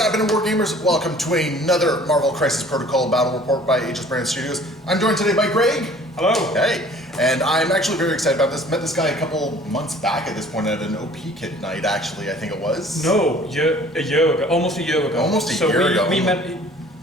happening, Wargamers? Welcome to another Marvel Crisis Protocol Battle Report by Aegis Brand Studios. I'm joined today by Greg. Hello. Hey. And I'm actually very excited about this. Met this guy a couple months back at this point at an OP Kit night, actually, I think it was. No, a year ago. Almost a year ago. Almost a year ago. We met,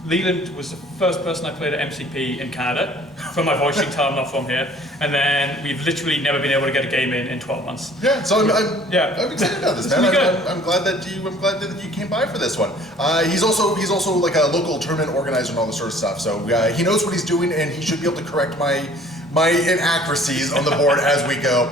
Leland was the first person I played at MCP in Canada. From my voice, you can tell I'm not from here. And then we've literally never been able to get a game in 12 months. Yeah, so I'm excited about this, man. I'm glad that you came by for this one. He's also like a local tournament organizer and all this sort of stuff. So he knows what he's doing, and he should be able to correct my inaccuracies on the board as we go.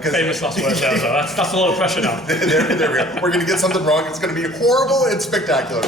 Famous last words there, so that's a lot of pressure now. there we go. We're going to get something wrong. It's going to be horrible and spectacular.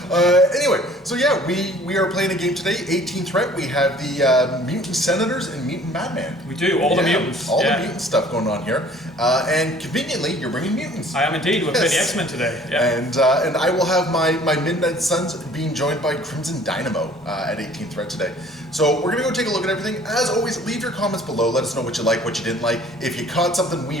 Anyway, so yeah, we are playing a game today, 18 threat. We have the Mutant Senators and Mutant Madman. We do, all the mutants. All the mutant stuff going on here. And conveniently, you're bringing mutants. I am indeed. We're playing the X-Men today. Yeah. And I will have my Midnight Suns being joined by Crimson Dynamo at 18 threat today. So we're going to go take a look at everything. As always, leave your comments below. Let us know what you like, what you didn't like. If you caught something we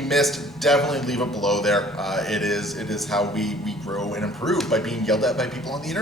missed, definitely leave it below there. It is how we grow and improve, by being yelled at by people on the internet.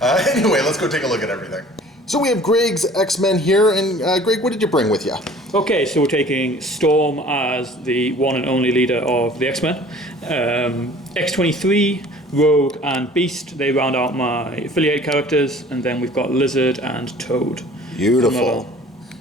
Anyway, let's go take a look at everything. So we have Greg's X-Men here, and Greg, what did you bring with you? Okay, so we're taking Storm as the one and only leader of the X-Men. X-23, Rogue, and Beast, they round out my affiliate characters, and then we've got Lizard and Toad. Beautiful.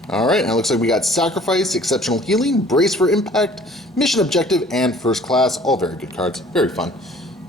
All right, now it looks like we got Sacrifice, Exceptional Healing, Brace for Impact, Mission Objective, and First Class. All very good cards. Very fun.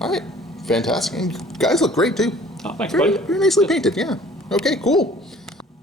All right, fantastic. And you guys look great, too. Oh, thanks, buddy. Very nicely painted, yeah. Okay, cool.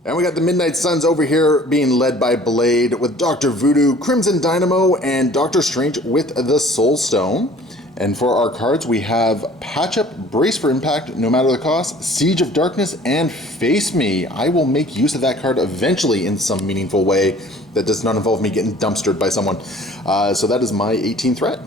And we got the Midnight Suns over here being led by Blade with Dr. Voodoo, Crimson Dynamo, and Doctor Strange with the Soul Stone. And for our cards, we have Patch Up, Brace for Impact, no matter the cost, Siege of Darkness, and Face Me. I will make use of that card eventually in some meaningful way that does not involve me getting dumpstered by someone. So that is my 18 threat.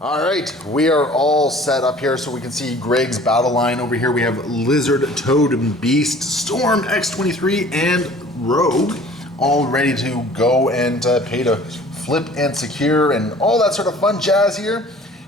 All right, we are all set up here so we can see Greg's battle line over here. We have Lizard, Toad, and Beast, Storm, X-23, and Rogue all ready to go and pay to flip and secure and all that sort of fun jazz here.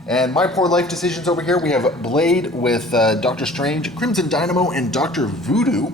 And my poor life decisions over here, we have Blade with Doctor Strange, Crimson Dynamo, and Dr. Voodoo.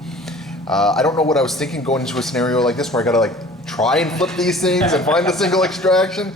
I don't know what I was thinking going into a scenario like this where I gotta like try and flip these things and find the single extraction.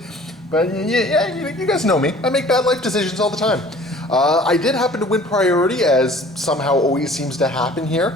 But yeah, you guys know me. I make bad life decisions all the time. I did happen to win priority, as somehow always seems to happen here,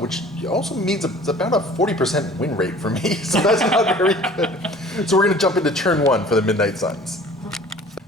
which also means it's about a 40% win rate for me, so that's not very good. So we're gonna jump into turn one for the Midnight Suns.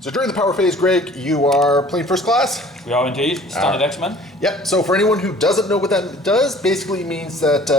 So during the power phase, Greg, you are playing First Class? We are indeed. Standard X-Men. Yep, so for anyone who doesn't know what that does, basically means that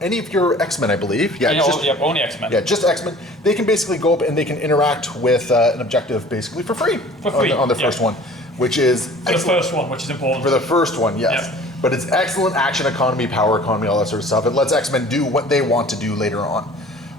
any of your X-Men, I believe. Only X-Men. Yeah, just X-Men. They can basically go up and they can interact with an objective basically for free. On the first one, which is... For the first one, which is important. For the first one, yes. Yep. But it's excellent action economy, power economy, all that sort of stuff. It lets X-Men do what they want to do later on.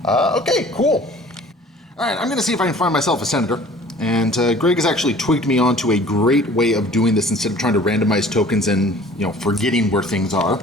Okay, cool. All right, I'm going to see if I can find myself a Senator. And Greg has actually tweaked me onto a great way of doing this instead of trying to randomize tokens and, forgetting where things are.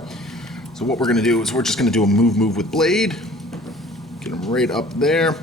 So what we're going to do is we're just going to do a move with Blade. Get him right up there.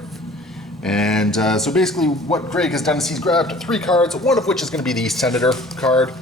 And so basically what Greg has done is he's grabbed 3 cards, one of which is going to be the Senator card.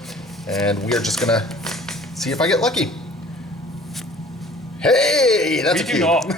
And we are just going to see if I get lucky. Hey, that's a cube. We do not.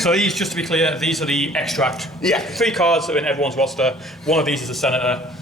So these, just to be clear, these are the extract. Yeah. 3 cards that are in everyone's roster. One of these is a Senator.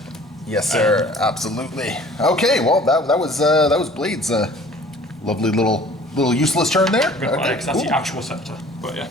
Yes, sir. Absolutely. Okay. Well, that was Blade's lovely little useless turn there. Okay, that's the actual Senator. But yeah.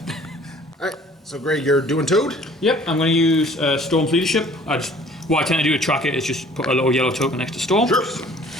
All right. So, Greg, you're doing Toad? Yep. I'm going to use Storm's leadership. What I tend to do to track it is just put a little yellow token next to Storm. Sure.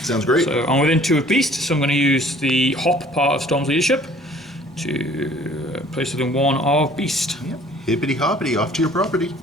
Sounds great. So I'm within 2 of Beast, so I'm going to use the hop part of Storm's leadership to place within 1 of Beast. Yep. Hippity hoppity, off to your property.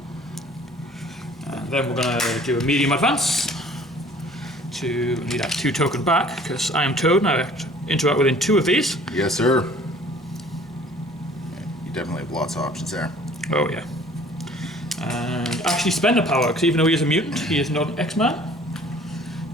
And then we're going to do a medium advance to need that 2 token back because I am Toad and I have to interact within 2 of these. Yes, sir. You definitely have lots of options there. Oh yeah. And actually spend a power because even though he is a mutant, he is not an X-Man.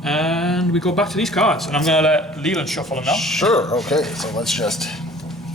And we go back to these cards, and I'm going to let Leland shuffle them now. Sure. Okay. So let's just.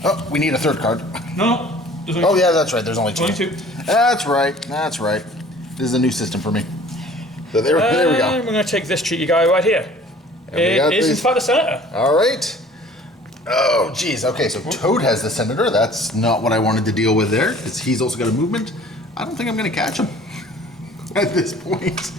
Oh, we need a 3rd card. No. Oh yeah, that's right. There's only 2. Only 2. That's right. That's right. This is a new system for me. So there we go. We're going to take this cheeky guy right here. we got It is, in these- fact, the Senator. All right. Oh, geez. Okay, so Toad has the Senator. That's not what I wanted to deal with there, because he's also got a movement. I don't think I'm going to catch him at this point.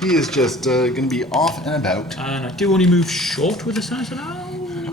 He is just going to be off and about. And I do only move short with the Senator now.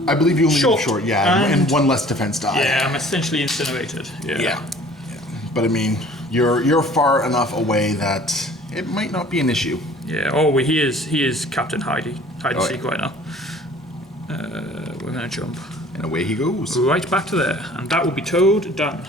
I believe you only Short. move short, yeah, and one less defense die. Yeah, I'm essentially incinerated. Yeah. But I mean, you're far enough away that it might not be an issue. Yeah. Oh, he is Captain hide and Oh, seek yeah. right now. We're gonna jump And away he goes. right back to there, and that will be Toad done.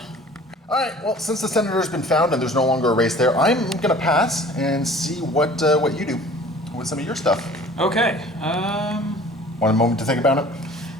All right. Well, since the Senator's been found and there's no longer a race there, I'm gonna pass and see what you do with some of your stuff. Okay. Want a moment to think about it?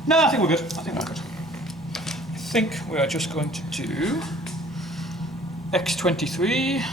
No, I think we're good. I think we are just going to do X23.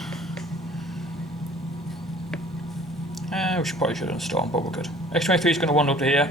We probably should have done Storm, but we're good. X23 is going to wander up to here.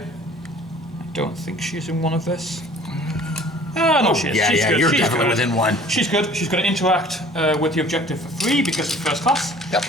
I don't think she's in one of this. No, she is. Yeah, She's yeah, good. you're She's definitely good. within one. She's good. She's going to interact with the objective for 3 because of first class. Yep.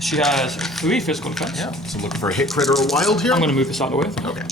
She has 3 physical defense. Yeah. So looking for a hit crit or a wild here. I'm going to move this out of the way. I think. Okay.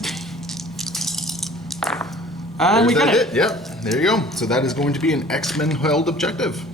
And we There's got that it. hit. Yep. There you go. So that is going to be an X-Men held objective.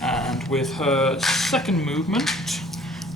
And with her second movement,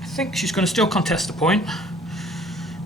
I think she's going to still contest the point,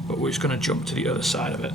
but we're just going to jump to the other side of it.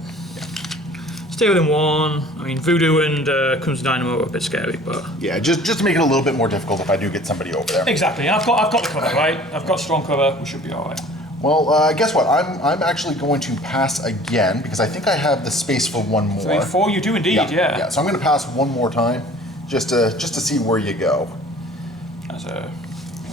Stay within 1. I mean, Voodoo and Crimson Dynamo are a bit scary, but Yeah. Just to make it a little bit more difficult if I do get somebody over there. exactly. And I've got the cover, right? I've got strong cover. We should be all right. Well, guess what? I'm actually going to pass again because I think I have the space for one more. 3, 4. You do indeed. Yeah. So I'm going to pass one more time, just to see where you go.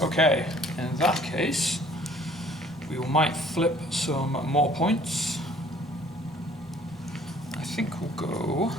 Okay. In that case, we might flip some more points. I think we'll go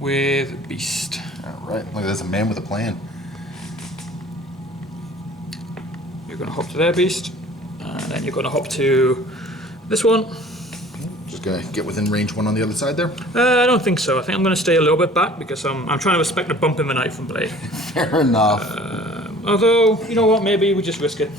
with Beast. All right. Look, there's a man with a plan. You're going to hop to there, Beast, and then you're going to hop to this one. Just gonna get within range 1 on the other side there. I don't think so. I think I'm going to stay a little bit back because I'm trying to respect the bump in the night from Blade. Fair enough. Although, you know what, maybe we just risk it.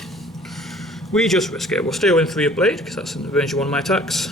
We just risk it. We'll stay within 3 of Blade because that's in the range of 1 of my attacks.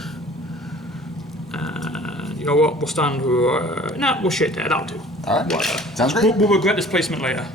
And you know what, we'll stand... we'll shit there, that'll do. All right. Whatever. Sounds great. We'll regret this placement later.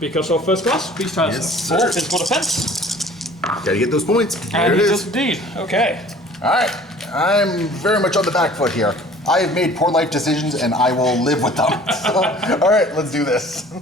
Because of first class, Beast has Yes, 4 sir. physical defense. Gotta get those points. There And it he is. does indeed. Okay. All right. I'm very much on the back foot here. I have made poor life decisions and I will live with them. So, all right, let's do this.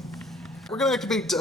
We're going to activate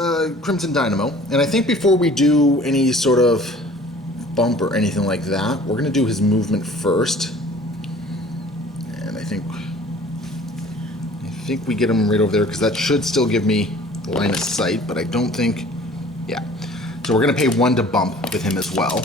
Crimson Dynamo. And I think before we do any sort of bump or anything like that, we're going to do his movement first. And I think we get him right over there because that should still give me line of sight, but I don't think... Yeah. So we're going to pay 1 to bump with him as well.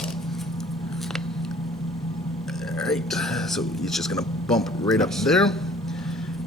Alright, so he's just gonna bump right up there.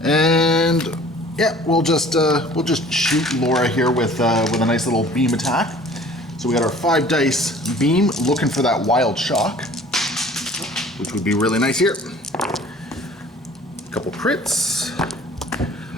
And yeah, we'll just shoot Laura here with a nice little beam attack. So we got our 5 dice beam looking for that wild shock, which would be really nice here. A couple crits.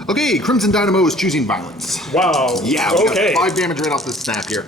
Okay, Crimson Dynamo is choosing violence. Wow. Yeah, we Okay. got 5 damage right off the snap here.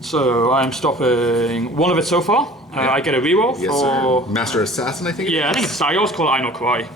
So I'm stopping 1 of it so far. I get a reroll Yes, for... sir. Master Assassin, I think. it Yeah, I think is. it's... I always call it I Know Karai.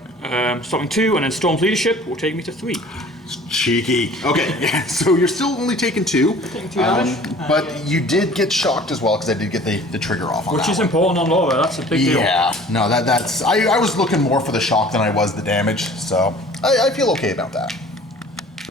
Stopping 2, and then Storm's Leadership will take me to 3. Cheeky. Okay, yeah, so you're still only taking 2. Taking 2 damage. But you did get shocked as well because I did get the trigger off on Which that is one. important on Laura, that's a big deal. Yeah, no, that's I was looking more for the shock than I was the damage, so I feel okay about that.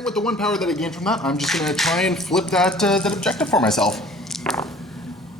With the 1 power that I gained from that, I'm just gonna try and flip that objective for myself.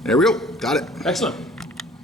There we go, got it. Excellent.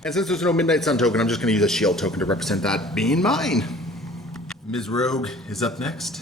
And since there's no Midnight Sun token, I'm just gonna use a shield token to represent that being mine. Ms. Rogue is up next.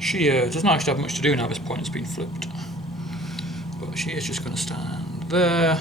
She doesn't actually have much to do now this point it's been flipped. But she is just going to stand there.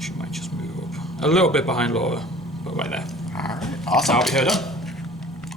She might just move up a little bit behind Laura, but right there. Alright, awesome. That'll be her done.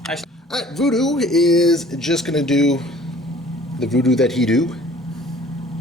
Nice. Alright, Voodoo is just gonna do the voodoo that he do.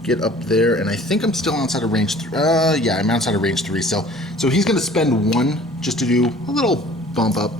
Get up there, and I think I'm still outside of range 3. Yeah, I'm outside of range 3 still. So he's gonna spend 1 just to do a little bump up,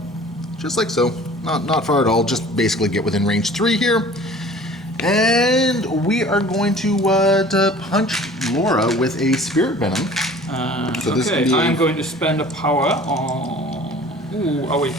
just like so. Not far at all, just basically get within range 3 here. And we are going to punch Laura with a Spirit Venom. So this okay, can be I am going to spend a power on... Ooh, are we?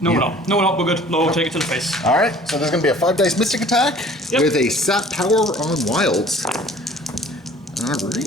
No, we're not. No, we're not. We're good. Laura, take it to the face. All right, so there's going to be a 5-dice Mystic attack Yep. with a Sap Power on Wilds. All right.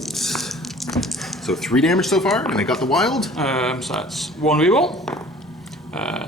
So 3 damage so far, and I got the Wild. So that's 1 reroll.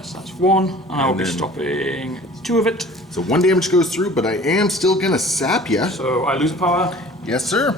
So that's 1, and I'll be then- stopping 2 of it. So 1 damage goes through, but I am still going to sap you. So I lose a power, Yes, sir.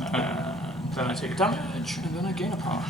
then I take a damage, and then I gain a power.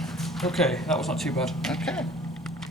Okay, that was not too bad. Okay.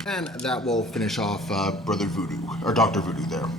And that will finish off Brother Voodoo, or Dr. Voodoo there. All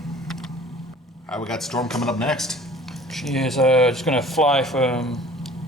right, we got Storm coming up next. She is just going to fly from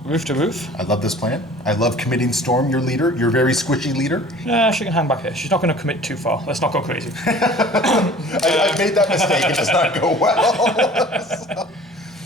roof to roof. I love this plan. I love committing Storm, your leader, your very squishy leader. Yeah, she can hang back here. She's not going to commit too far. Let's not go crazy. I've made that mistake. It does not go well.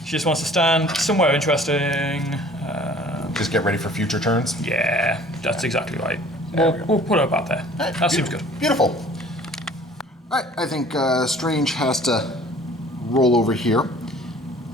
She just wants to stand somewhere interesting. Just get ready for future turns. Yeah, that's exactly right. We'll put her about there. That seems good. Beautiful. All right, I think Strange has to roll over here.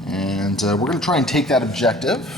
And we're going to try and take that objective.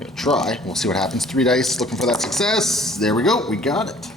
Gonna try. We'll see what happens. 3 dice, looking for that success. There we go. We got it.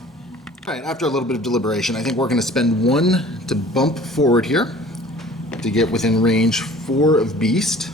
All right, after a little bit of deliberation, I think we're going to spend 1 to bump forward here to get within range 4 of Beast.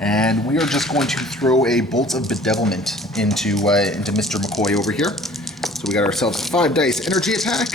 And we are just going to throw a Bolts of Bedevilment into Mr. McCoy over here. So we got ourselves a 5-dice energy attack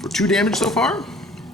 for 2 damage so far.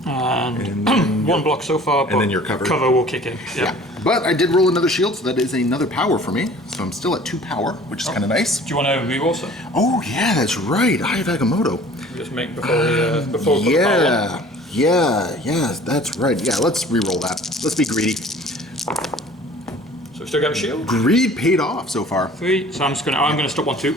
And 1 block so far, but then you're covered. cover will kick in. Yeah. But I did roll another shield, so that is another power for me. So I'm still at 2 power, which is kind of nice. Do you want to reroll, sir? Oh, yeah, that's right. I have Agamotto. Just make before we put the power on. Yeah, that's right. Yeah, let's re-roll that. Let's be greedy. So we still got a shield. Greed paid off so far. 3. So I'm gonna stop 1, 2.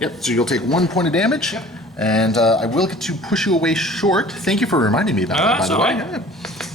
Yep, so you'll take 1 point of damage. Yep. And I will get to push you away short. Thank you for reminding me about that, by That's the all way. right. Yeah.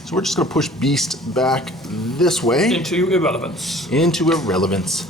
So we're just going to push Beast back this way Into irrelevance. into irrelevance.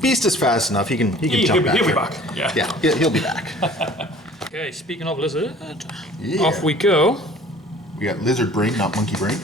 Beast is fast enough. He can jump back. He'll be here. back. Yeah. Yeah, he'll be back. Okay, speaking of lizard, Yeah. off we go. We got Lizard Brain, not Monkey Brain.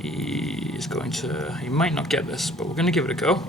He is going to... He might not get this, but we're going to give it a go.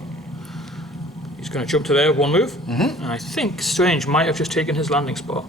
He's going to jump to there with 1 move. And I think Strange might have just taken his landing spot.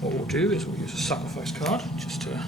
What we'll do is we'll use a sacrifice card just to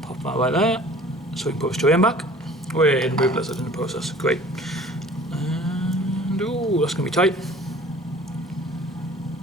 pop that right there. So we can put his terrain back. We're in move lizard in the process. Great. And ooh, that's going to be tight.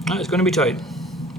That is going to be tight.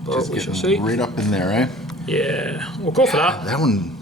But Just we shall getting see. right up in there, eh? Yeah, we'll go for that. That one,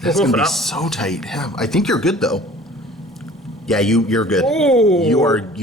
that's We'll going go to for be that. so tight. Yeah, I think you're good, though. Yeah, you're good. Ooh. You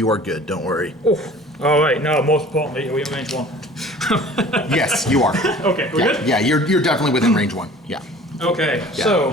are good. Don't worry. Oh, all right. No, most importantly, are we in range 1? Yes, you are. Okay, we're good? Yeah, you're definitely within range 1. Yeah. Okay, so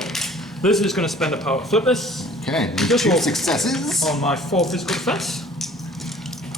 this is going to spend a power to flip this Okay, Just 2 roll. successes. on my 4 physical defense.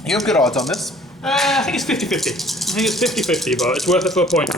You have good odds on this. I think it's 50-50. I think it's 50-50, but it's worth it for a point.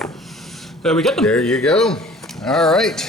There we get them. There you go. All right.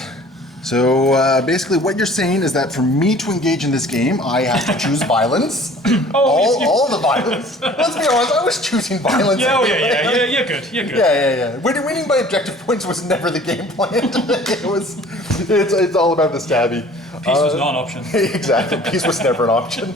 So basically, what you're saying is that for me to engage in this game, I have to choose violence. all the violence. Let's be honest, I was choosing violence. Yeah, anyway. you're good. You're good. Yeah. Winning by objective points was never the game plan. It's all about the stabby. Peace was not an option. Exactly. Peace was never an option.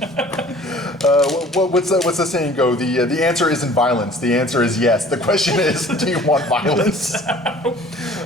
What's the saying go? The answer isn't violence. The answer is yes. The question is, do you want violence?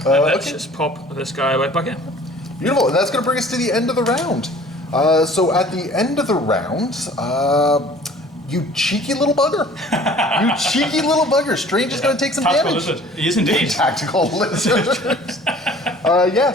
Let's just pop this guy right back in. Beautiful. And that's going to bring us to the end of the round. So at the end of the round, you cheeky little bugger. You cheeky little bugger. Strange is going to take some Tactical damage. lizard. He is indeed. Tactical lizard.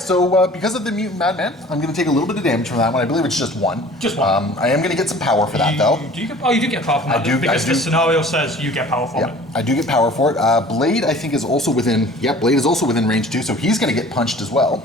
So because of the mutant madman, I'm going to take a little bit of damage from that one. I believe it's just 1. Just 1. I am going to get some power for that, though. You do get power from that. do- Because I do. the scenario says you get power from Yeah, it. I do get power for it. Blade, I think, is also within. Yeah, Blade is also within range 2, so he's going to get punched as well.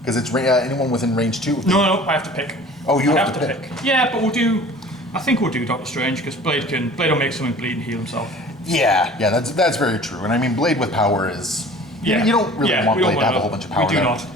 Because it's anyone within range 2. No, I have to pick. Oh, you I have to pick. Yeah, but we'll do... I think we'll do Doctor Strange, because Blade will make someone bleed and heal himself. Yeah, that's very true. And I mean, Blade with power is. You don't really want we don't Blade to have a whole bunch of power. We do there. not.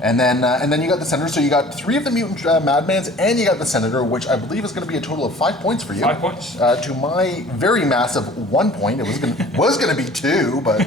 And then you got the Senator, so you got 3 of the mutant madmans, and you got the Senator, which I believe is going to be a total of 5 points for you. 5 points. To my very massive 1 point, it was going to be 2, but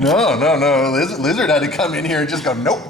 no. Lizard had to come in here and just go nope.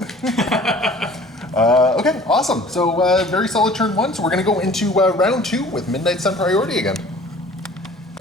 Okay, awesome. So very solid turn 1. So we're going to go into round 2 with Midnight Sun priority again.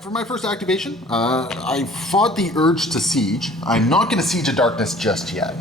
For my first activation, I fought the urge to siege. I'm not going to siege a darkness just yet,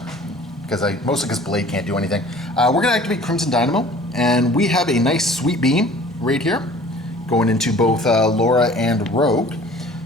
mostly because Blade can't do anything. We're going to activate Crimson Dynamo, and we have a nice sweet beam right here, going into both Laura and Rogue.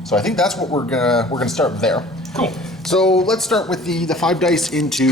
So I think that's what we're gonna start there. Cool. So let's start with the 5 dice into.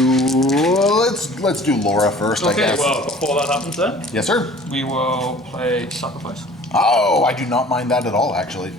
Let's do Laura first. I guess. Well, before that happens, then Yes, sir. we will play Sacrifice. Oh, I do not mind that at all, actually.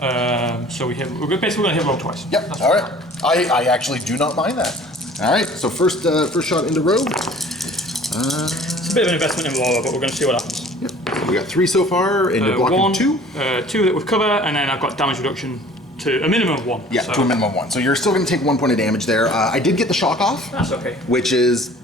So we're basically going to hit roll twice. Yep. That's All what right. I actually do not mind that. All right. So first shot into Rogue. It's a bit of an investment in Laura, but we're going to see what happens. Yep. So we got 3 so far, and you're blocking 1, 2. 2 that with cover, and then I've got damage reduction to a minimum of 1. Yeah, so to a minimum of 1. So you're still going to take 1 point of damage there. I did get the shock off. That's okay.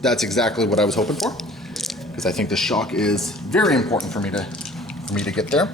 That's exactly what I was hoping for, because I think the shock is very important for me to get there.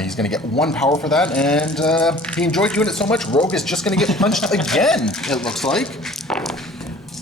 He's going to get 1 power for that, and he enjoyed doing it so much. Rogue is just going to get punched again. It looks like.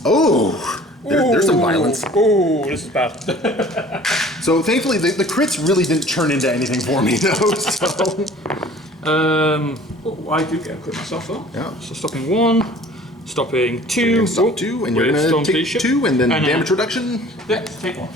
Oh, there's some violence. Oh, this is bad. So thankfully, the crits really didn't turn into anything for me, though. So. I do get a crit myself though. Yeah. So stopping 1, stopping 2. Stop 2, and you're with going to Storm take Leadership. 2, and then damage reduction. Yeah, take 1.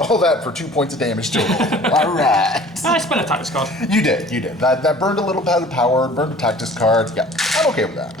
All that for 2 points of damage total. All right. I spent a tactics card. You did. That burned a little bit of power, burned a tactics card. Yeah, I'm okay with that.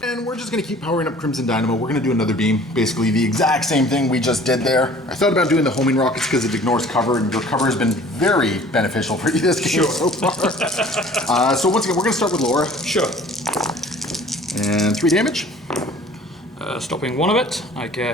And we're just going to keep powering up Crimson Dynamo. We're going to do another beam. Basically the exact same thing we just did there. I thought about doing the homing rockets because it ignores cover, and your cover has been very beneficial for you this game so far. So once again, we're going to start with Laura. Sure. And 3 damage. Stopping 1 of it, I get.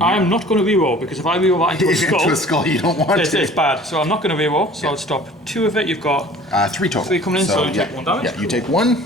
I am not going to reroll, because if I reroll that into a skull, Into a skull, you don't want to. it's bad. So I'm not going to reroll. So I'll stop 2 of it. You've got 3 total. 3 coming in, so you take 1 damage. Yeah, you take 1.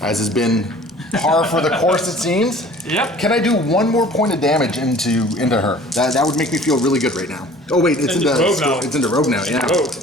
As has been par for the course, it seems. Yep. Can I do 1 more point of damage into her? That would make me feel really good right now. Oh wait, it's into Rogue now. It's into Rogue now. Yeah. Rogue.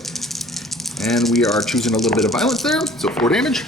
And we are choosing a little bit of violence there, so 4 damage.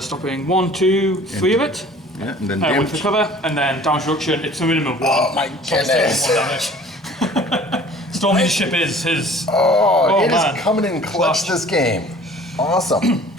Stopping 1, 2, 3 of it. Yeah, and then With damage. the cover, and then damage reduction. It's a minimum of 1. Oh my So it's taking goodness. 1 damage. Storm Leadership is his. Oh, it man. is coming in clutch Clutch. this game. Awesome.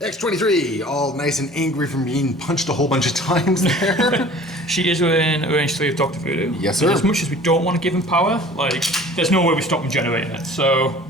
X23, all nice and angry from being punched a whole bunch of times there. She is within range 3 of Dr. Voodoo. Yes, And sir. as much as we don't want to give him power, there's no way we stop him generating it. So,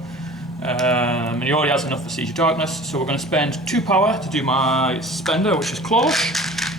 and he already has enough for Siege of Darkness. So we're going to spend 2 power to do my spender, which is Clash.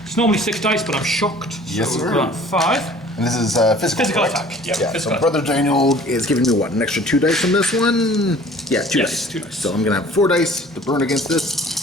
It's normally 6 dice, but I'm shocked. Yes, so sir. we're at 5. And this is physical correct? attack. Yep, Yeah, physical so attack. Brother Daniel is giving me what, an extra 2 dice from this one? Yeah, 2 Yes, dice. 2 dice. So I'm going to have 4 dice to burn against this.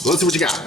So let's see what you got.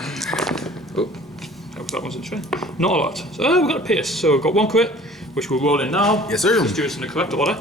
Oh, that one's interesting. Not a lot. So we've got a Pierce. So we've got 1 crit, which we'll roll in now. Yes, sir. Let's do this in the correct order.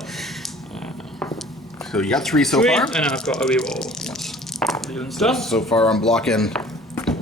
So you got 3 so 3, far. and then I've got a reroll. That's Leland's done. So far I'm blocking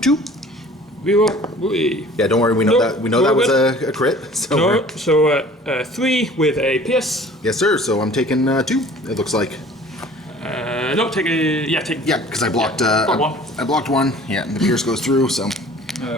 2. Reroll. Whee. Yeah, don't worry, we know Nope, that was we're a crit. So No, we're- so 3 with a Pierce. yes, sir. So I'm taking 2. It looks like. No, take a. Yeah, take. Yeah, because I blocked. Block 1. I blocked 1. Yeah, and the pierce goes through. So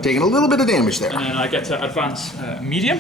taking a little bit of damage there. And then I get to advance medium.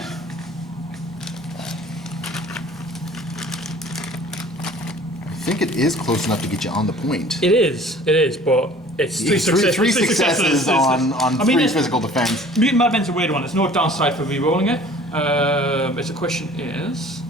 I think it is close enough to get you on the point. It is, but it's 3 successes. Three successes on I mean, 3 it's- physical defense. Mutant Madman's a weird one. There's no downside for re-rolling it. It's a question is.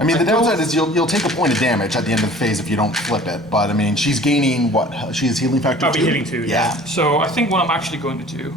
I mean, the don't- downside is you'll take a point of damage at the end of the phase if you don't flip it. But I mean, she's gaining what? She has healing factor. I'll be 2? hitting 2. Yeah. So I think what I'm actually going to do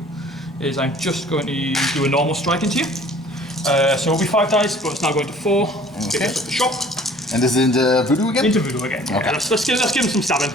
is I'm just going to do a normal strike into you. So it'll be 5 dice, but it's now going to 4. Okay. Give us the shock. And this is into voodoo again. Into voodoo again. Okay. Yeah, let's give him some stabbing.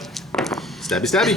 Stabby, stabby.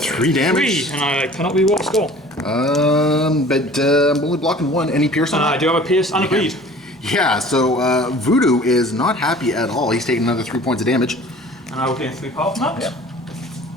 3 damage. 3, and I cannot re-roll a skull. But I'm only blocking 1. Any pierce on I that? do have a pierce and a bleed. Yeah. So voodoo is not happy at all. He's taking another 3 points of damage. And I will gain 3 power from that. Yeah.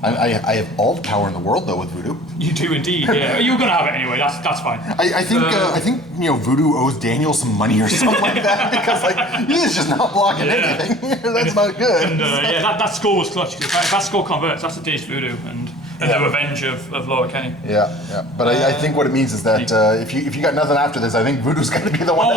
I have all the power in the world though with voodoo. You do indeed, yeah. You're going to have it anyway, that's fine. I think voodoo owes Daniel some money or something like that because he is just not blocking Yeah. anything. That's not good. And that skull was clutch, because if that skull converts, that's a dazed voodoo. And And the revenge of Laura Kenny. Yeah. But I think what it means is that if you got nothing after this, I think Voodoo's going to be the one.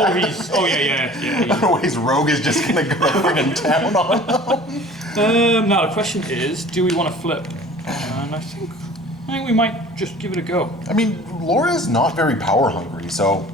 Otherwise, Rogue is just going to go to friggin' town on them. Now the question is, do we want to flip? And I think we might just give it a go. I mean, Laura's not very power hungry, so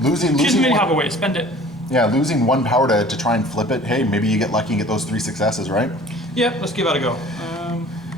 losing She doesn't really one, have a way to spend it. yeah, losing 1 power to try and flip it. Hey, maybe you get lucky and get those 3 successes, right? Yeah, let's give that a go.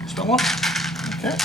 Spend 1. Okay.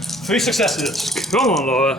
3 successes. Come on, Laura.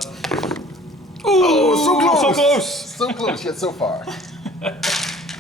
Oh, So close. So close, yet so far.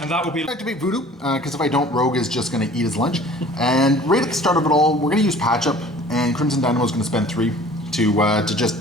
And that will be. I activate Voodoo, because if I don't, Rogue is just going to eat his lunch. And right at the start of it all, we're going to use Patch Up, and Crimson Dynamo is going to spend 3 to just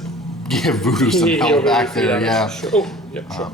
give Voodoo some health back there. Yeah. Sure. Oh, yeah, sure.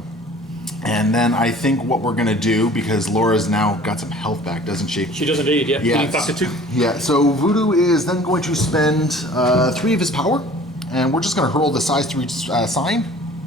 And then I think what we're going to do, because Laura's now got some health back, doesn't she? She does indeed, yeah. Healing factor 2. Yeah, so Voodoo is then going to spend 3 of his power, and we're just going to hurl the size 3 sign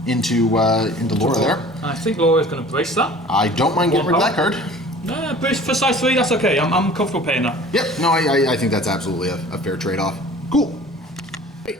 into Laura there. I think Laura is going to brace that. I don't mind getting rid of that card. No, brace for size 3, that's okay. I'm comfortable paying that. Yep, no, I think that's absolutely a fair trade-off. Cool.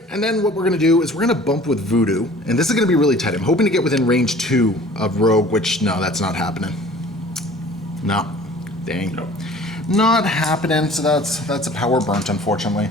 And then what we're going to do is we're going to bump with Voodoo, and this is going to be really tight. I'm hoping to get within range 2 of Rogue, which, no, that's not happening. No. Dang. Nope. Not happening, so that's a power burnt, unfortunately.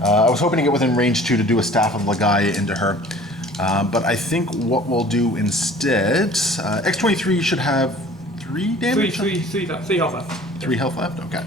I was hoping to get within range 2 to do a Staff of Lagaia into her. But I think what we'll do instead, X23 should have 3 damage? 3 health left. 3 health left? Okay.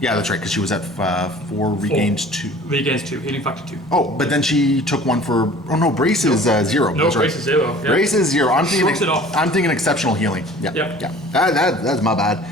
Yeah, that's right, because she was at 4, regains 2. Regains 2, healing factor 2. Oh, but then she took 1 for. Oh no, brace is 0. No, that's brace right. is 0. Yeah. Brace is 0. Shrugs it off. I'm thinking exceptional healing. Yeah. Yep. Yeah. That's my bad.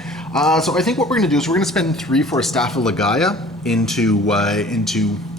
So I think what we're going to do is we're going to spend 3 for a Staff of Lagaia into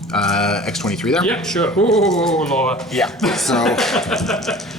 X23 there. Yeah, sure. Oh, Laura. Yeah. So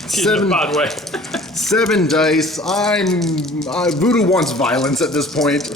She's in a bad way. 7 dice. Voodoo wants violence at this point.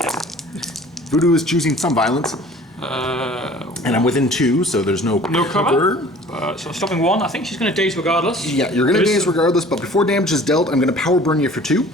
Voodoo is choosing some violence. And I'm within 2, so there's no cover. So stopping 1. I think she's going to daze regardless. Yeah, you're going to daze regardless, but before damage is dealt, I'm going to power burn you for 2.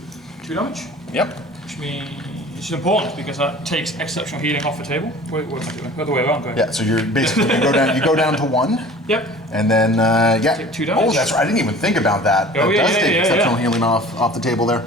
2 damage. Yep. Which means it's important because that takes exceptional healing off the table. What am I doing? Other way around, going. Yeah, so you're basically you go down to 1. Yep. And then Take 2 damage. Oh, that's right. I didn't even think about that. Oh, That yeah, does take yeah, exceptional healing off the table there.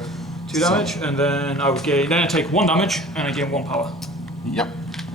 2 damage, and then I would gain. Then I take 1 damage, and I gain 1 power. Yep.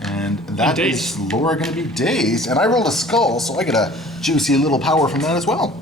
And that is dazed. Laura going to be dazed, and I rolled a skull, so I get a juicy little power from that as well.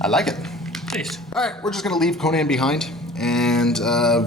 I like it. Dazed. All right, we're just going to leave Conan behind, and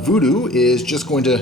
Voodoo is just going to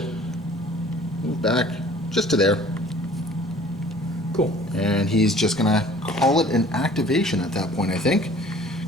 move back just to there. Cool. And he's just going to call it an activation at that point, I think.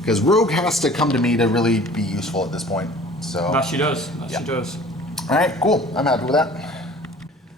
Because Rogue has to come to me to really be useful at this point. So. That she does. She does. All right, cool. I'm happy with that.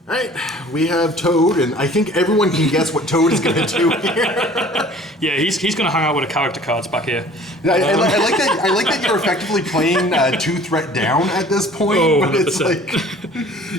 All right, we have Toad, and I think everyone can guess what Toad is going to do here. Yeah, he's going to hang out with the character cards back here. Yeah, I like that. I like that you're effectively playing 2 threat down at this point. Oh, but it's 100%. like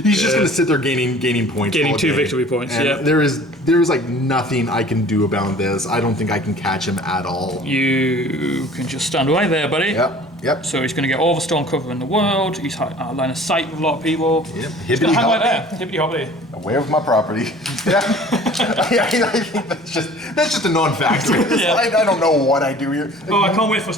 he's just going to sit there gaining points. Gaining all 2 day. victory points. And Yeah. there is like nothing I can do about this. I don't think I can catch him at all. You can just stand right there, buddy. Yep. So he's going to get all the storm cover in the world. He's out line of sight with a lot of people. Yep. He's going to hang right Hippity-hoppity. there. Hippity hoppity. Away of my property. Yeah. I think that's just a non-factor. Yeah. I don't know what I do here. Oh, I can't wait for us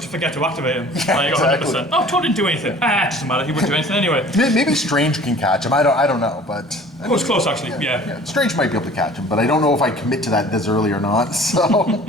to forget to activate him. Yeah, You got exactly. 100%. Oh, Todd didn't do anything. It doesn't matter. He wouldn't do anything anyway. Maybe Strange can catch him. I don't know, but Oh, it's close actually. Yeah. Strange might be able to catch him, but I don't know if I commit to that this early or not. So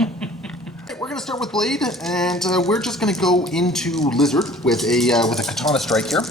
we're gonna start with Blade, and we're just gonna go into Lizard with a Katana Strike here.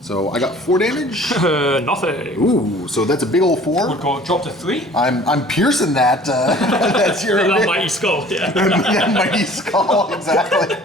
So I got 4 damage. Nothing. Ooh, so that's a big old 4. Would go drop to 3. I'm piercing that. That's your That mighty skull. Yeah. that mighty skull, exactly.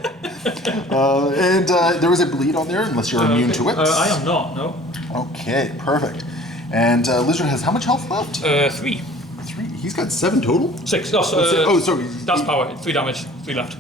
And there was a bleed on there, unless you're immune to it. I am not. No. Okay, perfect. And Lizard has how much health left? 3. 3. He's got 7 total. 6. Oh, sorry. That's power. 3 damage. 3 left.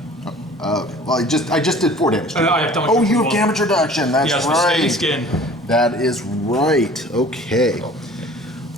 Well, I just did 4 damage. I have damage. Oh, you have one. damage reduction. That's Yes, right. steady skin. That is right. Okay.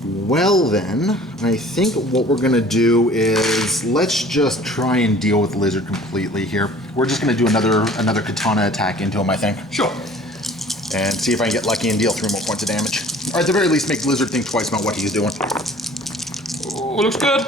Well then, I think what we're gonna do is let's just try and deal with Lizard completely here. We're just gonna do another Katana attack into him, I think, Sure. and see if I can get lucky and deal 3 more points of damage. Or at the very least, make Lizard think twice about what he's doing. Oh, looks good.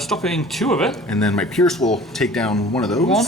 Stopping 2 of it. And then my Pierce will take down one of those. 1.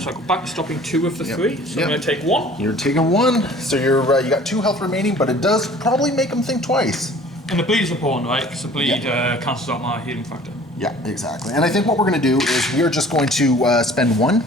So I go back, stopping 2 of the 3. So I'm going to take 1. You're taking 1, so you got 2 health remaining, but it does probably make them think twice. And the bleed is important, right? Because the bleed cancels out my healing factor. Yeah, exactly. And I think what we're going to do is we are just going to spend 1,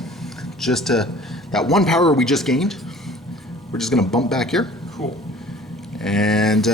just to that 1 power we just gained. We're just going to bump back here. Cool. And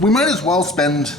we might as well spend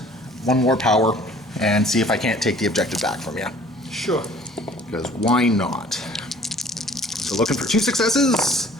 1 more power and see if I can't take the objective back from you. Sure. Because why not? So looking for 2 successes.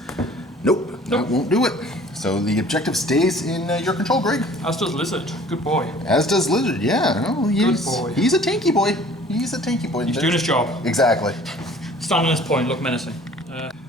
Nope, that won't do it. So the objective stays in your control, Greg. As does Lizard. Good boy. As does Lizard, yeah. No, Good boy. He's a tanky boy. He's a tanky boy. He's doing his job. Exactly. Stand on his point, look menacing.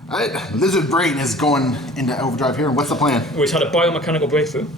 Alright, Lizard Brain is going into overdrive here. What's the plan? Oh, he's had a biomechanical breakthrough.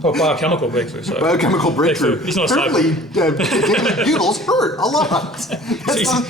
Biochemical breakthrough, sorry. Biochemical breakthrough. He's not a Apparently, cyborg. Bugles hurt a lot.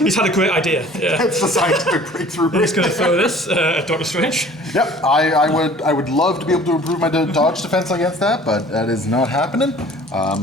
He's had a great idea. Yeah. That's the scientific breakthrough. He's going to throw this at Doctor Strange. Yep, I would love to be able to improve my dodge defense against that, but that is not happening.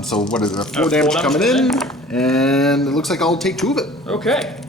So what is it? 4 damage coming in, and it looks like I'll take 2 of it. Okay.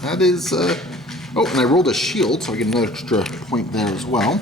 That is. Oh, and I rolled a shield, so I get an extra point there as well.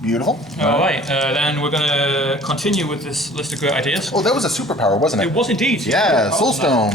Beautiful. All right, then we're going to continue with this list of great ideas. Oh, that was a superpower, wasn't it? It was indeed. Yeah, Soul Stone.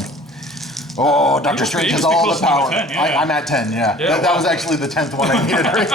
Oh, Doctor Strange has all the power. 10, yeah. I'm at 10, yeah. That was actually the 10th one I needed right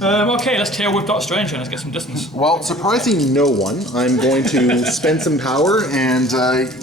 there. Okay, let's tail whip Doctor Strange and let's get some distance. Well, surprising no one, I'm going to spend some power and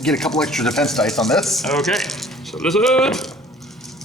get a couple extra defense dice on this. Okay, so Lizard.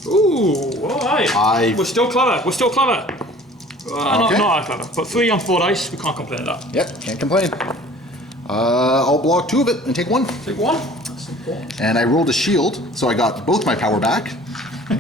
Ooh, all right. We're still clever. We're still clever. Okay. Not clever, but 3 on 4 dice. We can't complain at that. Yep, can't complain. I'll block 2 of it and take 1. Take 1. That's important. And I rolled a shield, so I got both my power back.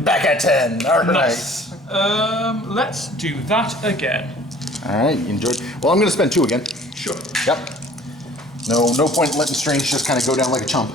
Back at 10. All right. Nice. Let's do that again. All right, you enjoyed. Well, I'm going to spend 2 again. Sure. Yep. No point in letting Strange just kind of go down like a chump.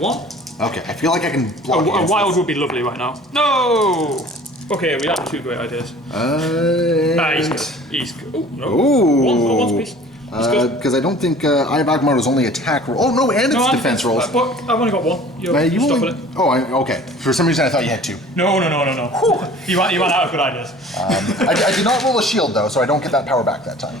1. Okay, I feel like I can block A against wild this. would be lovely right now. No! Okay, we have 2 great ideas. He's good. He's good. Oh, no. Ooh. One piece. That's good. Because I don't think Eye of Agamotto's only attack roll. Oh, no, and it's defense rolls. But I've only got 1. You're You stopping only, it. oh, okay. For some reason, I thought you had 2. No. You ran out of good ideas. I did not roll a shield, though, so I don't get that power back that time.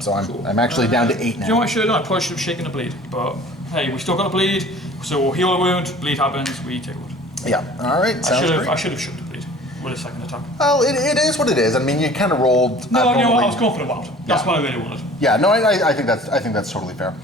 So I'm actually down to 8 now. Do you know what I should have done? I probably should have shaken the bleed. But hey, we still got a bleed. So we'll heal a wound, bleed happens, we take a wound. Yeah, all right, sounds great. I should have shook the bleed with a second attack. Well, it is what it is. I mean, you kind of rolled. No, you know what? I was abnormally. going for the wild. That's what I really wanted. Yeah, no, I think that's totally fair.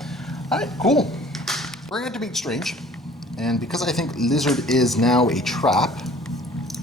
All right, cool. We're going to meet Strange, and because I think Lizard is now a trap,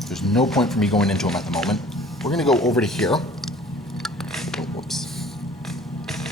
there's no point for me going into him at the moment. We're going to go over to here. Oh, whoops.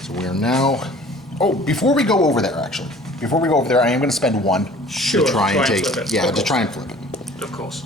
So we are now. Oh, before we go over there, actually. Before we go over there, I am going to spend 1 Sure, to try and flip take. it. Yeah, Of to course. try and flip it. Of course.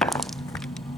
Yeah.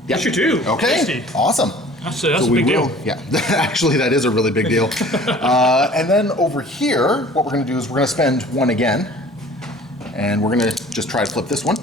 Yes, you do. Okay. Tasty. Awesome. That's So a we big deal. will- Yeah, actually, that is a really big deal. And then over here, what we're going to do is we're going to spend 1 again, and we're going to just try to flip this one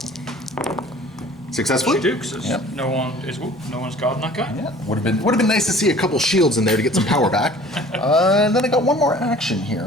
successfully. You do, because Yep. no one's guarding that guy. Yeah, would have been nice to see a couple shields in there to get some power back. And then I got 1 more action here.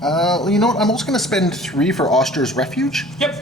You know what? I'm also going to spend 3 for Oster's Refuge. Yep.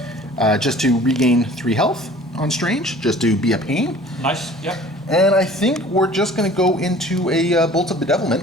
Just to regain 3 health on Strange, just to be a pain. Nice. Yep. And I think we're just going to go into a Bolt of Bedevilment.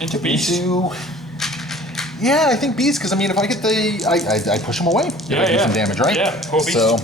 Into beast. Yeah, I think beast, because I mean, if I get I push him away. If I do some damage, right? Yeah, poor beast. So,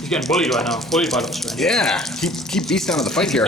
He's getting bullied right now. Bullied by Doctor Strange. yeah, keep beast out of the fight here.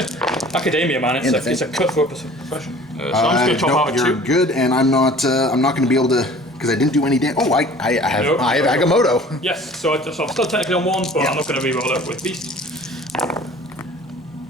Academia, man. It's a cutthroat profession. So I'm just going to top No, out at you're 2. good, and I'm not going to be able to, because I didn't do any damage. Oh, I have Nope. I have Agamotto. Yes, so I'm still technically on 1, but Yeah. I'm not going to reroll it with beast.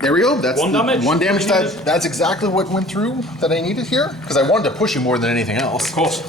There we go. That's 1 damage? 1 damage. What you needed? That's exactly what went through that I needed here, because I wanted to push you more than anything else. Of course.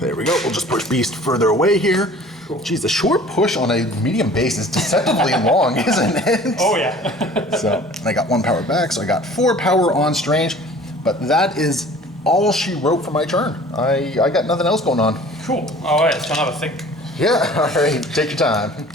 There we go. We'll just push beast further away here. Cool. Geez, the short push on a medium base is deceptively long, isn't it? Oh yeah. So I got 1 power back, so I got 4 power on Strange, but that is all she wrote for my turn. I got nothing else going on. Cool. All right, let's try and have a think. Yeah, all right, take your time.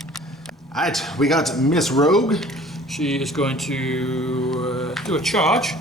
All right, we got Miss Rogue. She is going to do a charge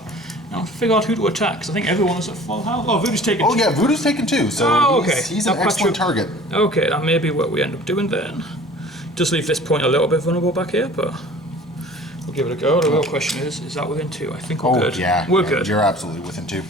Now to figure out who to attack, because I think everyone is at full health. Oh, Voodoo's taken Oh two. yeah, Voodoo's taken 2, so he's an That puts excellent you- target. Okay, that may be what we end up doing then. Does leave this point a little bit vulnerable back here, but we'll give it a go. The real question is that within 2? I think we're good. Yeah, We're yeah, good. You're absolutely within 2.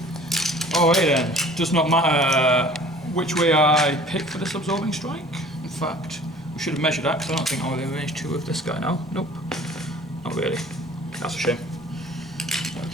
Alright then, does not matter which way I pick for this absorbing strike. In fact, we should have measured that, because I don't think I'm within range 2 of this guy now. Nope, not really. That's a shame.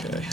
Okay,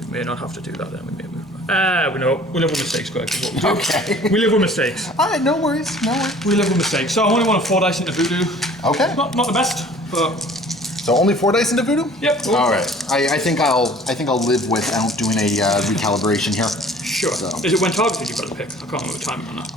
we may not have to do that then, we may move back. We know, we live with mistakes, Greg, is what we do. Okay. We live with mistakes. Alright, no worries, no worries. We live with mistakes. So I only want to 4 dice into Voodoo. Okay. Not the best, but So only 4 dice into Voodoo? yep. All right. I think I'll live without doing a recalibration here. Sure. So. Is it when targeted you've got to pick? I can't remember the timing on that.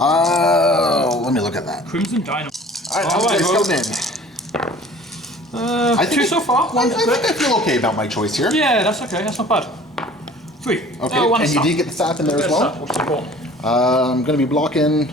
Let me look at that. Crimson Dynamo. All right, how many dice well, coming in? I think 2 so far. I think I feel okay about my choice here. Yeah, that's okay. That's not bad. 3. Okay, One and is you sap. did get the sap in there as well? Which is important. I'm going to be blocking.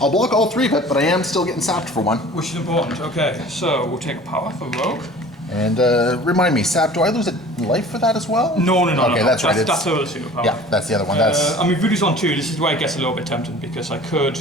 I'll block all 3 of it, but I am still getting sapped for 1. Which is important. Okay, so we'll take a power for Rogue. And remind me, sap, do I lose a life for that as well? No. Okay, that's right. That's the other superpower. Yeah, that's the other one. That's I mean, Voodoo's on 2. This is where it gets a little bit tempting because I could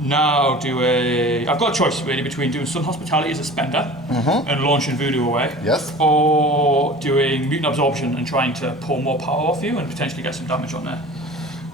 now do a. I've got a choice really between doing Sun Hospitality as a spender and launching Voodoo away. Yes. Or doing Mutant Absorption and trying to pull more power off you and potentially get some damage on there.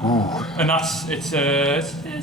Ooh. And that's it's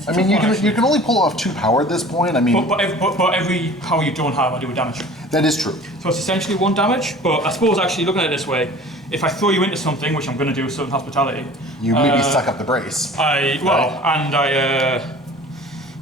I mean, you can only pull off 2 power at this point. I mean, but every power you don't have, I do a damage. that is true. So it's essentially 1 damage. But I suppose actually looking at it this way, if I throw you into something, which I'm going to do with Southern Hospitality, You maybe suck up the brace.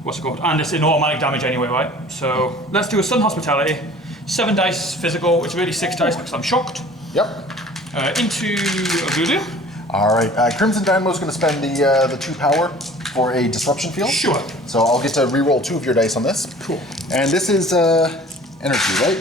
What's it called? And it's in automatic damage anyway, right? So let's do a Southern Hospitality. 7 dice physical. It's really 6 dice because I'm shocked. Yep. Into a Voodoo. All right. Crimson Dynamo's going to spend the 2 power for a disruption field. Sure. So I'll get to re-roll 2 of your dice on this. Cool. And this is energy, right?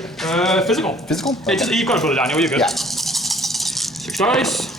Physical. Physical? You've got to put it down. You're good. Yeah. 6 dice.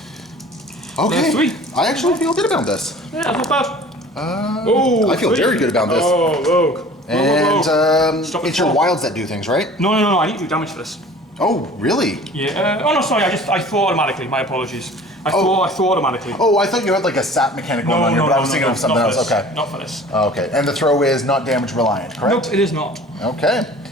Okay. 3. I actually feel good about this. Yeah, that's not bad. I feel 3. very good about this. Oh, Rogue. And Stop it it's your fall. wilds that do things, right? No. I need to do damage for this. Oh, really? Yeah. Oh no, sorry. I thought automatically. My apologies. I thought automatically. Oh, I thought you had like a sap mechanic going on here, but I was thinking of something not else. for this. Okay. Not for this. Okay. And the throw is not damage reliant, correct? Nope, it is not. Okay.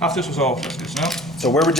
After this was all, let's do this now. So where would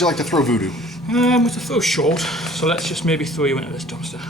you like to throw Voodoo? It's a throw short, so let's just maybe throw you into this dumpster.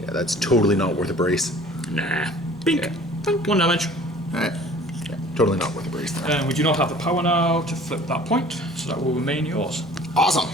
Yeah, that's totally not worth a brace. Nah. Bink. Bink. 1 damage. All right. Yeah, totally not worth a brace. And we do not have the power now to flip that point, so that will remain yours. Awesome.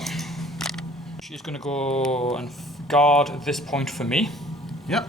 She's going to go and guard this point for me. Yep.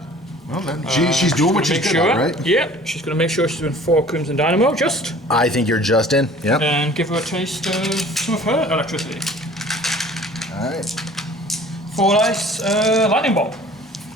Well then, she's doing what she's Make good sure, at, right? Yeah, she's going to make sure she's doing 4 Crimson Dynamo, just. I think you're just in. Yep. And give her a taste of some of her electricity. All right. 4 dice, lightning bolt.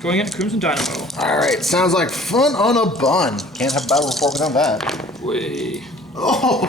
Going into Crimson Dynamo. All right. Sounds like fun on a bun. Can't have a battle report without that. Whee. Oh.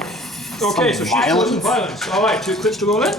Okay, some so she's causing violence. Alright, 2 crits to roll in.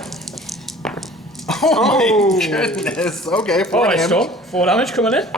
Oh my goodness. Okay. 4 Alright, damage. Storm. 4 damage coming in.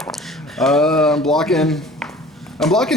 I'm blocking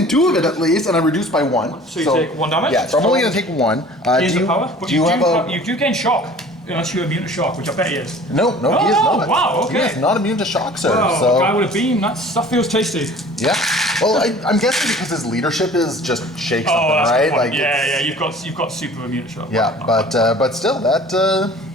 2 of it at least, and I reduced by 1. So you take 1 damage? Yeah. So I'm only gonna take 1. Here's the power. But do you have a? you do gain shock. Unless you're immune to shock, which I bet he is. No, he is not. Wow, He okay. is not immune to shock, sir. Oh, so guy with a beam, that feels tasty. yeah. Well, I'm guessing because his leadership is just shake something, Oh, that's a right? good point. Like Yeah, you've got super immune to shock. yeah, but still that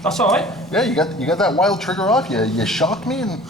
That's alright. yeah, you got that wild trigger off. You shocked me and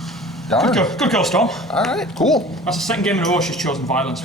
darn. Good kill, Storm. All right, cool. That's the second game in a row she's chosen violence.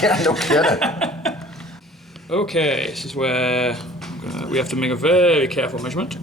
Yeah, no kidding. Okay, this is where we have to make a very careful measurement.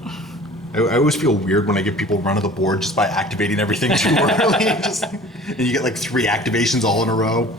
I always feel weird when I give people run of the board just by activating everything too early. And you get like 3 activations all in a row.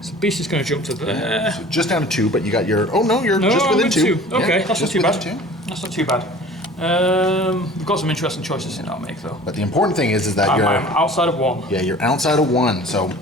So Beast is going to jump to there. So just down to 2, but you got your. Oh no, you're No, just I'm within with 2. 2. Okay, Yeah, that's not just too bad. within 2. That's not too bad. We've got some interesting choices in our make though. But the important thing is that I'm you're outside of 1. yeah, you're outside of 1, so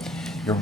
you're.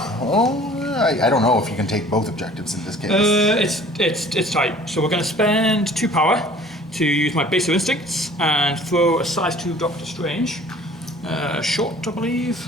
Oh, I don't know if you can take both objectives in this case. It's tight. So we're going to spend 2 power to use my base of instincts and throw a size 2 Doctor Strange. Short, I believe.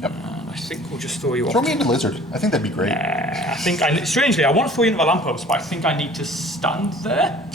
Yep. And I think we'll just throw you off. Throw me into lizard. I think that'd be great. I think strangely, I want to throw you into the lamppost, but I think I need to stand there.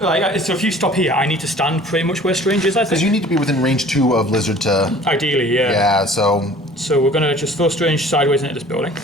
Like, so if you stop here, I need to stand pretty much where Strange is, I Because think. you need to be within range 2 of Lizard to... Ideally, yeah. Yeah, so... So we're going to just throw Strange sideways into this building.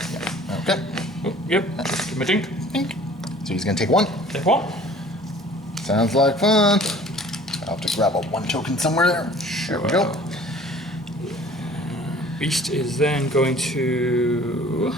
Okay. Oh, yep, just give him a dink. So he's going to take 1. Take one. Sounds like fun. I'll have to grab a 1 token somewhere there. There we go. Beast is then going to...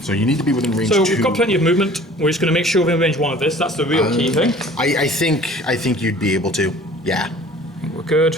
So you need to be within range So 2. we've got plenty of movement. We're just going to make sure we're in range 1 of this. That's the real key thing. I think you'd be able to. Yeah. I think we're good.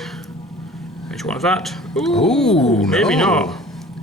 Range 1 of that. Ooh, Maybe no. not.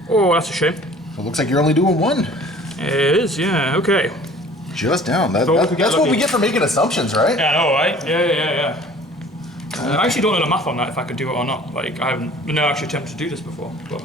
Oh, that's a shame. It looks like you're only doing 1. It is, yeah, okay. Just down. That, So that- we get that's what lucky. we get for making assumptions, right? Yeah, I know, right? Yeah. I actually don't know the math on that, if I could do it or not. Like, I haven't been actually attempted to do this before, but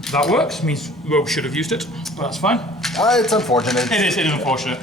if that works. Means Rogue should have used it, but that's fine. It's unfortunate. It is unfortunate.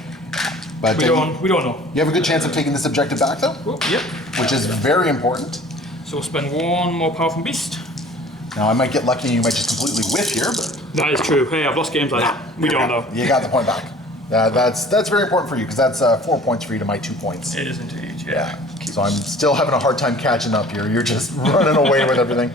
But We don't know. you have a good chance of taking this objective back, though, Oh, yep. which is very important. So we'll spend 1 more power from Beast. Now, I might get lucky and you might just completely whiff here, but That is true. Hey, I've lost games like that. We don't know. you got the point back. That's very important for you, because that's 4 points for you to my 2 points. It is indeed, yeah. So I'm still having a hard time catching up here. You're just running away with everything.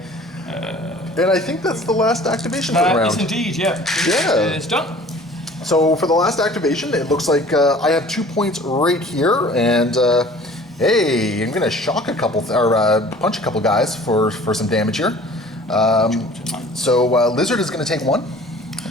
And I think that's the last activation for the That round. is indeed, yeah. Yeah. It's done. So for the last activation, it looks like I have 2 points right here, and hey, I'm gonna shock a couple or punch a couple guys for some damage here. So Lizard is gonna take 1,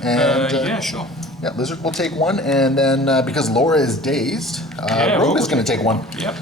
and Yeah, sure. yeah, Lizard will take 1, and then because Laura is dazed, Yeah, Rogue Rogue is gonna take 1. Yep.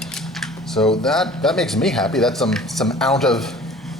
So that makes me happy. That's some out of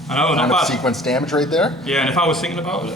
I know, not bad. sequence damage right there. Yeah, and if I was thinking about it,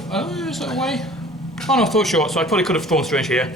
is that a way? Oh no, I thought short, so I probably could have thrown Strange here.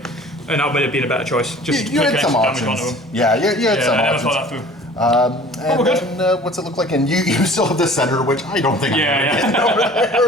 And that would have been a better choice. Just You had click some extra damage options. onto him. Yeah, you had Yeah, some I never options. thought that through. And we're good. then what's it look like? And you still have the center, which I don't think. Yeah,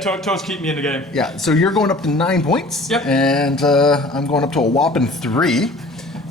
Toads keep me in the game. Yeah. So you're going up to 9 points. Yep. And I'm going up to a whopping 3.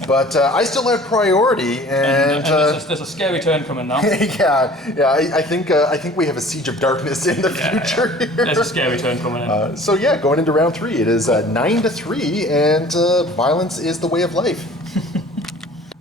But I still have priority, and There's a scary turn coming now. I think we have a Siege of Darkness in the future here. There's a scary turn coming in. So yeah, going into round 3, it is 9-3, and violence is the way of life.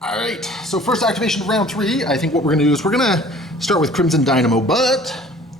All right. So first activation of round 3. I think what we're going to do is we're going to start with Crimson Dynamo, but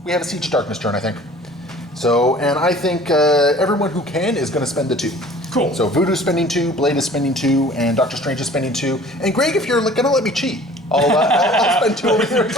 we have a Siege of Darkness turn, I think. So, and I think everyone who can is going to spend the 2. Cool. So Voodoo's spending 2, Blade is spending 2, and Doctor Strange is spending 2. And Greg, if you're going to let me cheat, I'll spend 2 over here.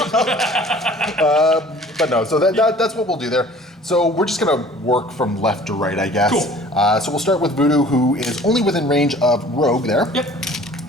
But no, so that's what we'll do there. So we're just going to work from left to right, I guess. Cool. So we'll start with Voodoo, who is only within range of Rogue there. Yep.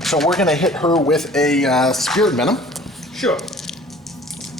So we're going to hit her with a Spirit Venom. Sure.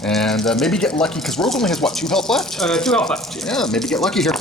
And maybe get lucky, because Rogue only has, what, 2 health left? 2 health left. Yeah. Yeah, maybe get lucky here.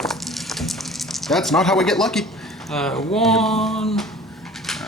That's not how I get lucky. 1,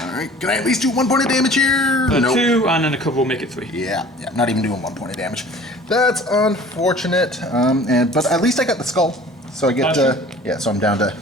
All right, can I at least do 1 point of damage here? Nope. 2, and then the cover will make it 3. Yeah, not even doing 1 point of damage. That's unfortunate, but at least I got the skull. So I get, so I'm down to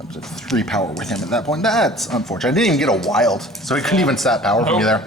up to 3 power with him at that point. That's unfortunate. I didn't even get a wild, so he couldn't even sat power from me there.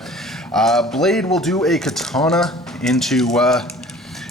Blade will do a katana into,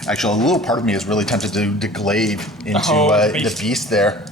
actually a little part of me is really tempted to glaive into the beast there.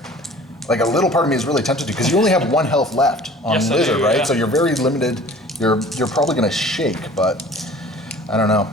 Like a little part of me is really tempted to, because you only have 1 health left on Yes, I Lizard, do, right? yeah. So you're very limited. You're probably gonna shake, but I don't know.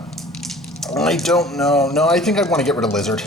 I don't know. No, I think I want to get rid of Lizard.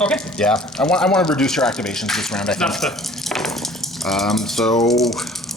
Okay. Yeah, I want to reduce your activations this round, I think. That's fair. So,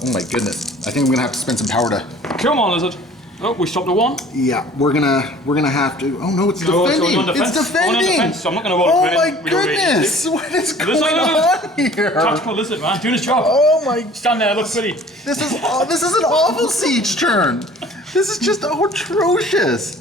oh my goodness, I think I'm gonna have to spend some power to. Come on, Lizard. Oh, we stopped at 1. Yeah, we're gonna have to. Oh no, it's No, it's defending. only on defense. It's defending. Only on defense, so I'm not gonna roll Oh credit. my We don't really need goodness, what is going Lizard. on here? Tactical Lizard, man. Doing his job. Oh my. Stand there, look pretty. This is an awful siege turn. This is just atrocious.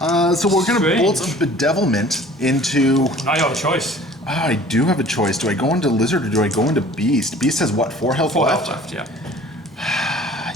So we're gonna Strange. bolt of bedevilment into. Now you have a choice. I do have a choice. Do I go into Lizard or do I go into Beast? Beast has what, 4 health 4 left? health left, yeah.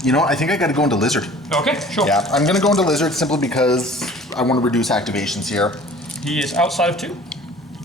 You know, I think I got to go into Lizard. Okay, sure. Yeah, I'm gonna go into Lizard simply because I want to reduce activations here. He is outside of 2,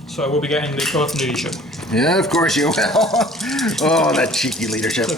so we'll be getting the colour from the leadership. Yeah, of course you will. Oh, that cheeky leadership.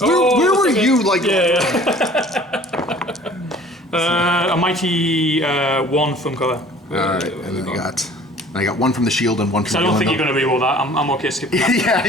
Where were you? Like, A mighty 1 from colour. all right, and then we got And I got one from the shield and one from So I don't think you're going to re-roll that. I'm okay skipping that.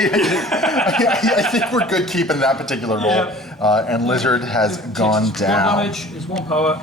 I think we're good keeping that particular roll. Yeah. And Lizard has gone down. 1 damage is 1 power,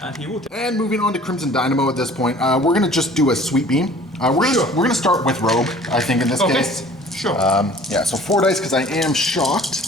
and he will. And moving on to Crimson Dynamo at this point, we're gonna just do a sweet beam. We're gonna start with Rogue, I think, in this case. Sure. Yeah, so 4 dice because I am shocked.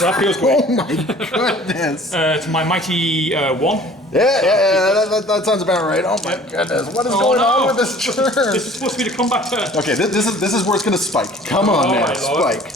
That feels great. Oh my goodness. It's my mighty 1. Yeah, that sounds about right. Oh my goodness, what is going on with this turn? This is supposed to be the comeback turn. Okay, this is where it's gonna spike. Come on now, spike.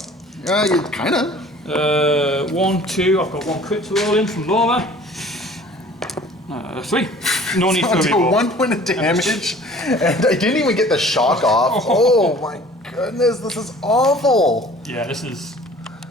You kinda. 1, 2. I've got 1 crit to roll in from Laura. 3. No need for a reroll. 1 point of damage, and I didn't even get the shock off. Oh my goodness, this is awful. Yeah, this is.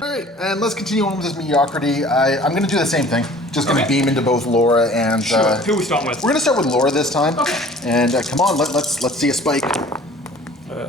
All right, and let's continue on with this mediocrity. I'm going to do the same thing. Just going to beam into both Laura and. Sure. Who are we starting with? We're going to start with Laura this time. Okay. And come on, let's see a spike.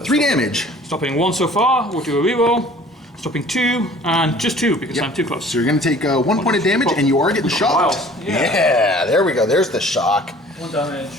3 damage. Stopping 1 so far. We'll do a reroll. Stopping 2 and just 2 because I'm too close. So you're going to take 1 point of damage, and you are getting shocked. Yeah, there we go. There's the shock. 1 damage.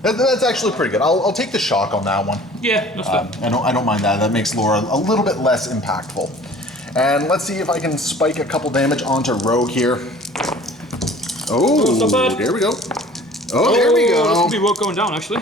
That's actually pretty good. I'll take the shock on that one. Yeah, that's fine. I don't mind that. That makes Laura a little bit less impactful. And let's see if I can spike a couple damage onto Rogue here. Oh, not bad. there we go. Oh, there we go. That's going to be Rogue going down, actually.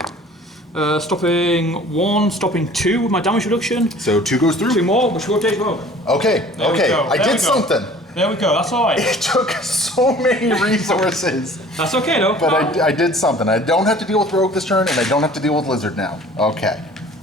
Stopping 1, stopping 2 with my damage reduction. So 2 goes through. 2 more, which will take Rogue. Okay, okay. I did something. There we go, that's alright. It took so many resources. That's okay, though. But I did something. I don't have to deal with Rogue this turn, and I don't have to deal with Lizard now. Okay.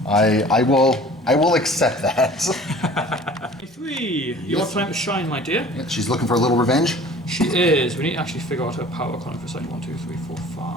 I will accept that. 3. Your time to shine, my dear. She's looking for a little revenge. She is. We need to actually figure out her power column for a second. 1, 2, 3, 4, 5.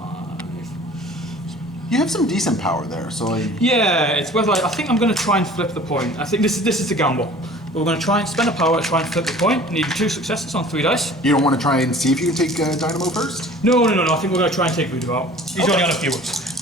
You have some decent power there, so Yeah, it's whether I think I'm going to try and flip the point. I think this is the gamble. We're going to try and spend a power, try and flip the point. Need 2 successes on 3 dice. You don't want to try and see if you can take Dynamo first? No. I think we're going to try and take Voodoo out. He's only on a few.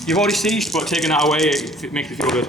You've already sieged, but taking that away, it makes me feel good.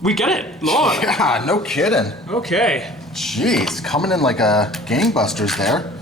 We get it, Lord. Yeah, no kidding. Okay. Jeez, coming in like a gangbusters there.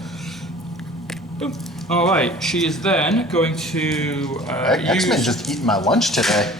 Boom. All right. She is then going to X-Men just eating my lunch today.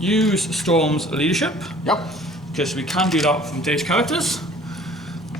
use Storm's leadership. Yep. Because we can do that from Dave's characters.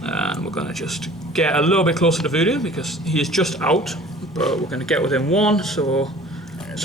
And we're going to just get a little bit closer to Voodoo because he is just out. But we're going to get within 1, so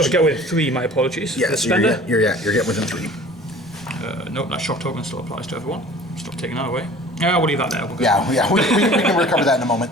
get within 3. My apologies. Yeah, so you're getting within 3. Nope, that shock token still applies to everyone. Stop taking that away. Yeah, we'll leave that there. Yeah, we can recover that in a moment.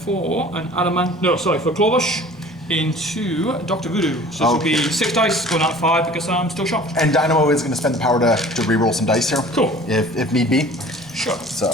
For an adamant, for Clovish into Dr. Voodoo. So this will be 6 dice going out of 5 because I'm still shocked. And Dynamo is going to spend the power to re-roll some dice here. Cool. If need be. Sure. So,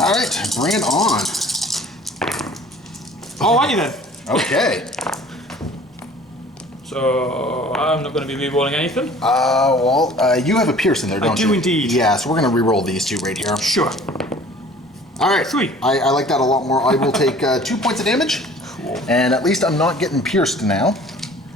all right, bring it on. Alrighty then. Okay. So I'm not going to be re-rolling anything. You have a Pierce in there, don't you? I do indeed. Yeah, so we're going to re-roll these 2 right here. Sure. All right. 3. I like that a lot more. I will take 2 points of damage. Cool. And at least I'm not getting pierced now.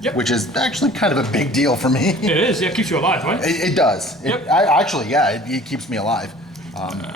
Yep. Which is actually kind of a big deal for me. It is. Yeah, it keeps you alive, right? It does. Yep. It keeps me alive.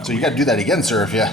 So you got to do that again, sir, if you...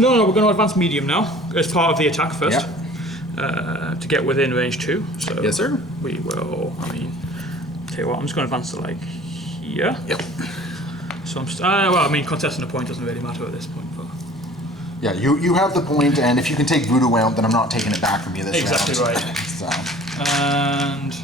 No, we're going to advance medium now as part of the attack first. Yep. To get within range 2. So Yes, sir. We will, tell you what, I'm just going to advance to like here. Yep. So contesting a point doesn't really matter at this point. But Yeah, you have the point, and if you can take Voodoo out, then I'm not taking it back from you this exactly round. right. So. And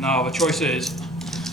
now the choice is,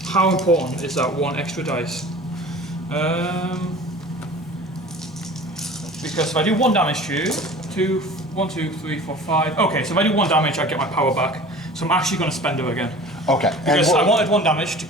how important is that 1 extra dice? Because if I do 1 damage to you, 1, 2, 3, 4, 5. Okay, so if I do 1 damage, I get my power back. So I'm actually going to spend her again. Okay. Because I wanted 1 damage to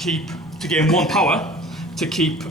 gain 1 power to keep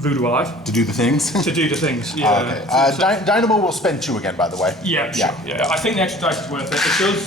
Voodoo alive. To do the things? To do the things, yeah. Okay. Dynamo will spend 2 again, by the way. Yeah, sure. Yeah. I think the extra dice is worth it.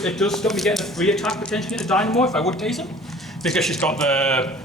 It does stop me getting a free attack potentially into Dynamo if I would daze him. Because she's got the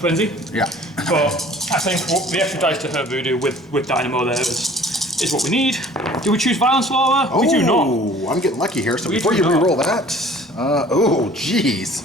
frenzy. Yeah. But I think the extra dice to her Voodoo with Dynamo there is what we need. Do we choose Violence, Laura? We do not. Oh, I'm getting lucky here. So We before do you not. re-roll that, jeez.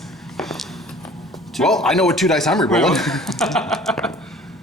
Well, I know what 2 dice I'm re-rolling.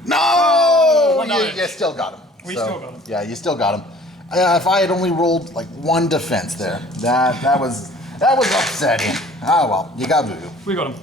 No! You still got him. Still got him. Yeah, you still got him. If I had only rolled like 1 defense there, that was That was upsetting. Oh well, you got Voodoo. We got him.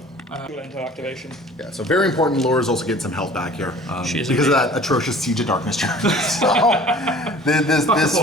Into activation. Yeah, so very important. Laura's also getting some health back here She is because of indeed. that atrocious Siege of Darkness turn. So full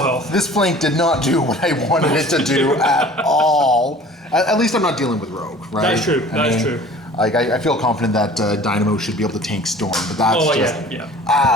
health. this flank did not do what I wanted it to do at all. At least I'm not dealing with Rogue, right? That is true. That is true. Like I feel confident that Dynamo should be able to tank Storm, but that's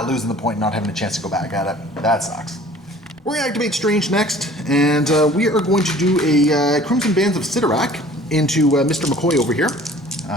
losing the point, and not having a chance to go back at it. That sucks. We're gonna activate Strange next, and we are going to do a Crimson Bands of Sidorak into Mr. McCoy over here.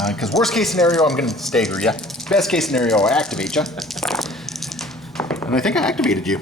Because worst case scenario, I'm going to stagger you. Best case scenario, I activate you. And I think I activated you.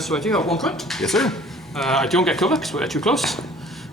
So I do have 1 crit. Yes, sir. I don't get cover because we're too close.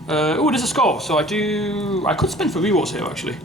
Oh, there's a skull. So I could spin for rerolls here actually.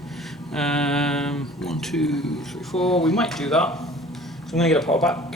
1, 2, 3, 4. We might do that. So I'm going to get a power back.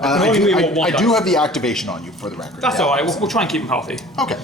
I do have the activation on you for the record. That's all right. We'll try and keep him healthy. Okay.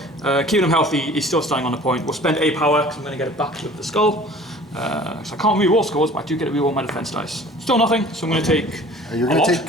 Keeping him healthy, he's still standing on the point. We'll spend a power because I'm going to get it back with the skull. So I can't reroll skulls, but I do get to reroll my defense dice. Still nothing, so I'm going to take. You're going to take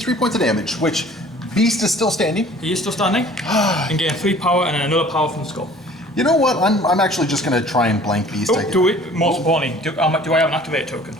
3 points of damage, which Beast is still standing. He is still standing. And gain 3 power and then another power from the skull. You know what? I'm actually just going to try and blank Beast. Most importantly, do I have an activated token?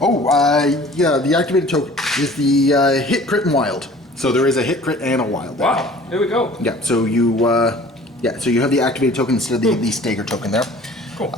Yeah, the activated token is the hit, crit, and wild. So there is a hit, crit, and a wild. There. Wow, there we go. Yeah, so you have the activated token instead of the stagger token there. Cool.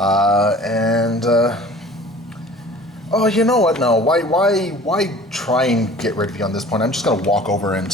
Oh, you know what? No, why try and get rid of you on this point? I'm just gonna walk over and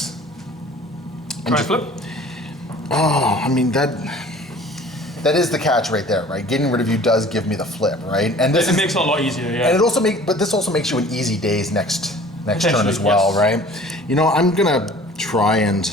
Try and flip. Oh, I mean that is the catch right there, right? Getting rid of you does give me the flip, right? And this It makes it a lot easier, yeah. and this also makes you an easy days next turn as Potentially, well, yes. right? You know, I'm gonna try and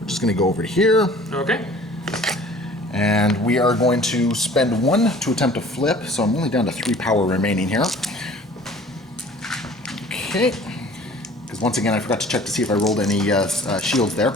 we're just gonna go over here. Okay. And we are going to spend 1 to attempt to flip, so I'm only down to 3 power remaining here. Okay. Because once again, I forgot to check to see if I rolled any shields there.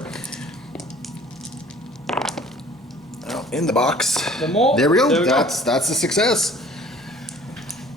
Oh, in the box. There we go. That's a success.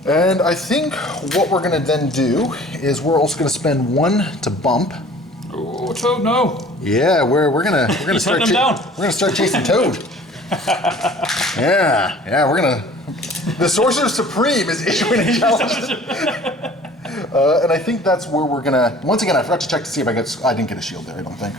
And I think what we're going to then do is we're also going to spend 1 to bump. Oh, Toad, no. Yeah, we're gonna start hunting him down. we're gonna start chasing Toad. Yeah, we're gonna. The Sorcerer Supreme is issuing a challenge, and I think that's where we're gonna. Once again, I forgot to check to see if I didn't get a shield there. I don't think,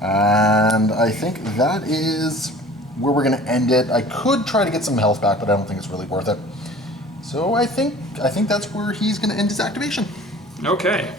and I think that is where we're gonna end it. I could try to get some health back, but I don't think it's really worth it. So I think that's where he's gonna end his activation. Okay.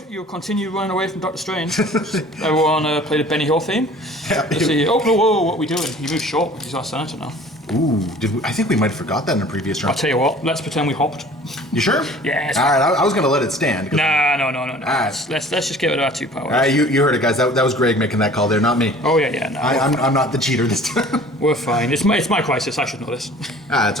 You'll continue running away from Doctor Strange. Everyone play the Benny Hill theme. Yeah. Let's see. Oh, whoa, what are we doing? He moved short because he's our senator now. Ooh, I think we might have forgot that in a previous I'll round. tell you what, let's pretend we hopped. You sure? Yes. All right, I was gonna let it stand. Nah, no. right. Let's just get rid of our 2 powers. You heard it, guys. That was Greg making that call there, not me. Oh yeah, no. I'm not the cheater this time. We're fine. It's my crisis. I should know this. It's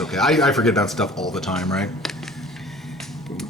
okay. I forget about stuff all the time, right?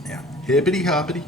Yeah. Hippity hoppity.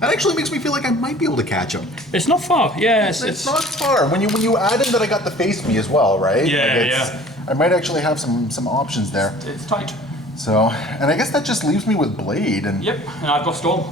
That actually makes me feel like I might be able to catch him. It's not far. Yeah, It's not far. When you add in that I got the face me as well, right? Yeah. I might actually have some options there. It's tight. So, and I guess that just leaves me with Blade and. Yep, and I've got Storm,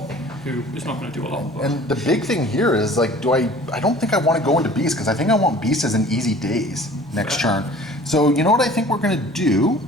who is not going to do a lot. But And the big thing here is like, I don't think I want to go into Beast because I think I want Beast as an easy days next turn. So you know what I think we're gonna do?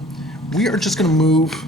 We are just gonna move.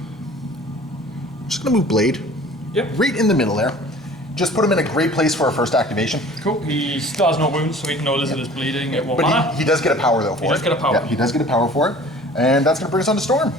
Blade. Yep. Right in the middle there. Just put him in a great place for our first activation. Cool. He still has no wounds, so even though Lizard is bleeding, it won't But matter. he does get a power though for it. He does get a power. Yeah, he does get a power for it. And that's gonna bring us on to Storm.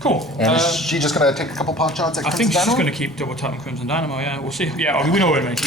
Cool. And is she just gonna take a couple pot shots at I Crimson think she's Dynamo? going to keep double tapping Crimson Dynamo, yeah, we'll see. Yeah, we know where it means.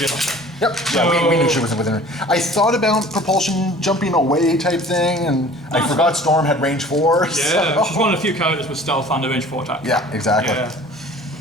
Yep. Yeah, we knew she wasn't within her. I thought about propulsion jumping away type thing, and I forgot Storm had range 4. Yeah, so- she's one of the few characters with stealth and a range 4 attack. Yeah, exactly. Yeah.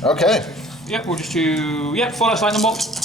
Okay. Yep, we'll just do, Forest Lightning Bolt.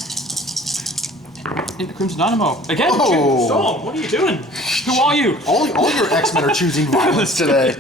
Into Crimson Dynamo. Again, Oh. Storm, what are you doing? Who are you? All your X-Men are choosing violence today.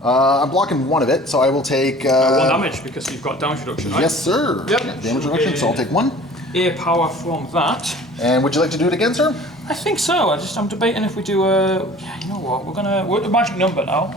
I'm blocking 1 of it, so I will take... 1 damage, because you've got damage reduction, right? Yes, sir. Yep. Yeah, damage reduction, so I'll take 1. Air power from that. And would you like to do it again, sir? I think so. I'm debating if we do a. Yeah, you know what? We're at the magic number now,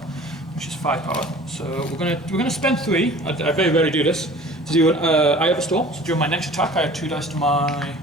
which is 5 power. So we're gonna spend 3. I very rarely do this. To do I have a storm. So during my next attack, I add 2 dice to my.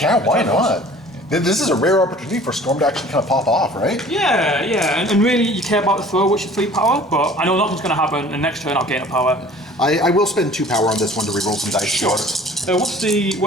Yeah, why not? This is a rare opportunity for Storm to actually kind of pop off, right? Yeah, and really you care about the throw, which is 3 power, but I know nothing's going to happen, and next turn I'll gain a power. I will spend 2 power on this one to reroll some dice. Sure.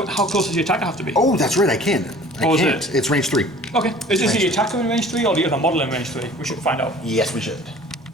How close does the attacker have to be? Oh, that's right, I can. I Is can't. it? It's range 3. Okay. Is the attacker in range 3 or the other model in range 3? We should find out. Yes, we should.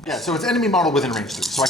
Yeah, so it's enemy model within range 3, so I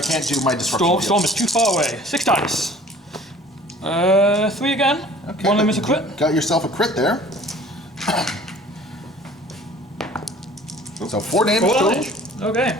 can't do my disruption. Storm is too far away. 6 dice. 3 again. Okay, One of them is a crit. Got yourself a crit there. So 4 damage 4 total. damage. Okay.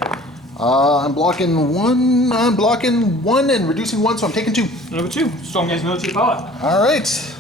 I'm blocking 1. I'm blocking 1 and reducing 1, so I'm taking 2. Another 2. Storm gains another 2 power. All right.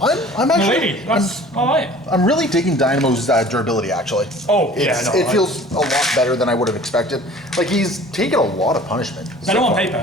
I'm actually. Milady, that's alright. I'm really digging Dynamo's durability, actually. Oh, It feels a lot better than I would have expected. Like, he's taken a lot of punishment. Better on paper.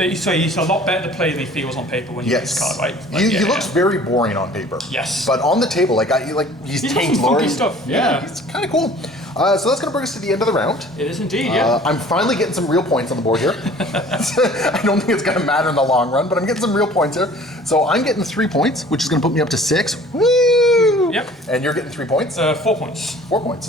He's a lot better to play than he feels on paper when you use Yes. this card, right? He looks very boring on paper. Yes. But on the table, he's He's got tanked some funky Lori. stuff, yeah. He's kind of cool. So that's going to bring us to the end of the round. It is indeed, yeah. I'm finally getting some real points on the board here. I don't think it's going to matter in the long run, but I'm getting some real points here. So I'm getting 3 points, which is going to put me up to 6. Woo! Yep. And you're getting 3 points? 4 points. 4 points.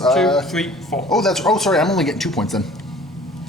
2, 3, 4. Oh, sorry, I'm only getting 2 points then.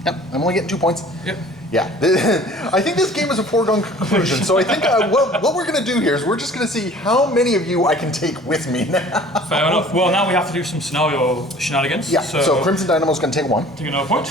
Yep, I'm only getting 2 points. Yep. Yeah, I think this game is a foregone conclusion. So I think what we're going to do here is we're just going to see how many of you I can take with me now. Fair enough. Well, now we have to do some scenario shenanigans. Yeah, so Crimson Dynamo's going to take 1. Take another point.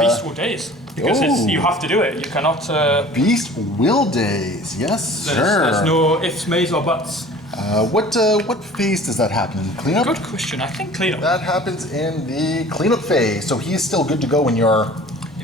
Beast will daze. Because you have to do it. You cannot... Beast will daze. Yes, sir. There's no ifs, mays, or buts. What phase does that happen in? Cleanup? Good question. I think cleanup. That happens in the cleanup phase, so he's still good to go when you're...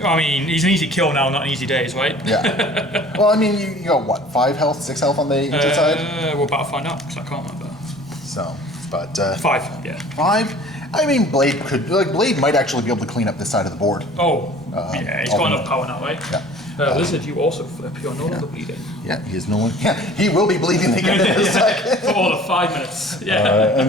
I mean, he's an easy kill now, not an easy daze, right? Yeah. Well, I mean, you got what, 5 health, 6 health on the injured side? We're about to find out, because I can't remember. So, but... 5, yeah. 5? I mean, Blade might actually be able to clean up this side of the board. Oh, yeah, he's got enough power now, right? Yeah. Lizard, you also flip. You're no longer bleeding. Yeah, he is no one. Yeah, he will be bleeding again in a second. For all of 5 minutes. Yeah. And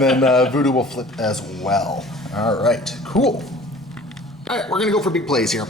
then Voodoo will flip as well. All right, cool. All right, we're gonna go for big plays here.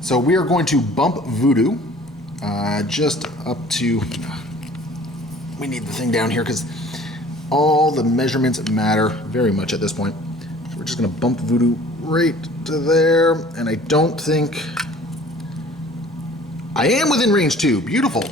So we are going to bump Voodoo just up to. We need the thing down here because all the measurements matter very much at this point. So we're just gonna bump Voodoo right to there, and I don't think. I am within range 2. Beautiful.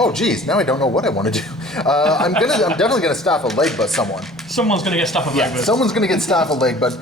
Oh, geez. Now I don't know what I want to do. I'm definitely gonna staff a leg butt someone. Someone's going to get stuff on Yeah, someone's gonna get staff a leg butt.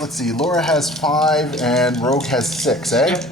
Let's see. Laura has 5 and Rogue has 6. Eh? Yep.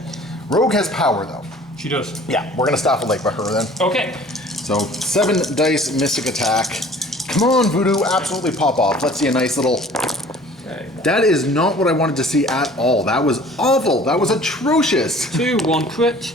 Rogue has power though. She does. Yeah, we're gonna staff a leg butt her then. Okay. So 7 dice mystic attack. Come on, Voodoo. Absolutely pop off. Let's see a nice little. That is not what I wanted to see at all. That was awful. That was atrocious. 2, 1 crit.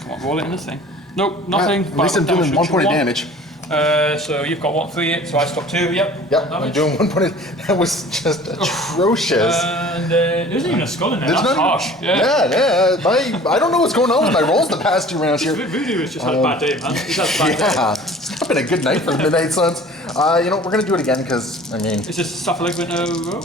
Come on, roll it in this thing. Nope, nothing. At least I'm doing 1 point of damage. So you've got 1, 3, so I stop 2. Yep. Yep, I'm doing 1 point. That was just atrocious. And there isn't even a skull in there. There's That's none- harsh. Yeah. Yeah. I don't know what's going on with my rolls the past 2 rounds here. Voodoo has just had a bad day, man. He's had a bad day. Yeah, it's not been a good night for the Midnight Suns. We're gonna do it again because I mean, Is this stuff like with no rogue?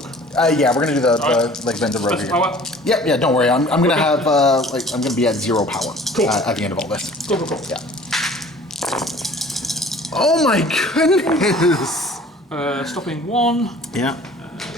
yeah, we're gonna do the Alright. leg bend to rogue Special again. power? Yep, yeah, don't worry. I'm gonna have I'm gonna be at 0 power Cool. at the end of all this. Cool. Yeah. Oh my goodness. Stopping 1. Yeah.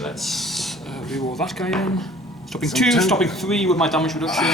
Let's reroll that guy in. Stopping So 2, 10. stopping 3 with my damage reduction.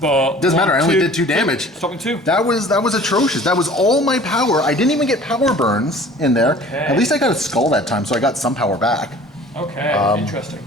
But Doesn't 1, matter. I only 2, did 2 damage. Stopping 2. That was atrocious. That was all my power. I didn't even get power burns in there. Okay. At least I got a skull that time, so I got some power back. Okay, interesting.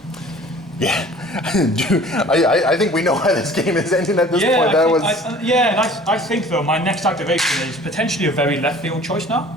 Yeah. Dude, I think we know how this game is ending at this Yeah, point. That was. I think though my next activation is potentially a very left field choice now.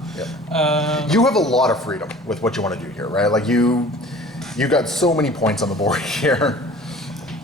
You have a lot of freedom with what you want to do here, right? Like you got so many points on the board here.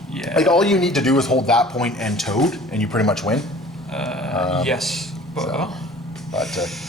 Yeah. Like all you need to do is hold that point and Toad, and you pretty much win. Yes, but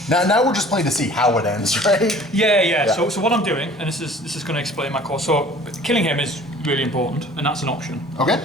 Now we're just playing to see how it ends, right? yeah. So what I'm doing, and this is going to explain my course. So killing him is really important, and that's an option. Okay.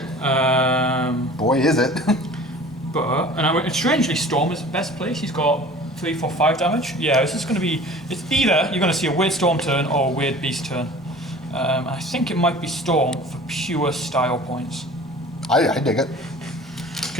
Boy, is it. And strangely, Storm is the best place. He's got 3, 4, 5 damage. Yeah, this is going to be. It's either you're going to see a weird Storm turn or a weird Beast turn. I think it might be Storm for pure style points. I dig it.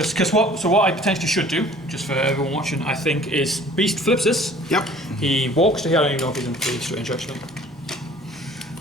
Because what I potentially should do, just for everyone watching, I think, is Beast flips this. Yep. He walks to here. I don't even know if he's in pretty strange actually.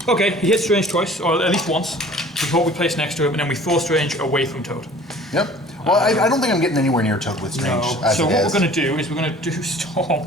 Okay, he hits Strange twice, or at least once. Before we place next to him, and then we throw Strange away from Toad. Yep. Well, I don't think I'm getting anywhere near Toad with Strange. No. So what we're going to do is we're going to do Storm.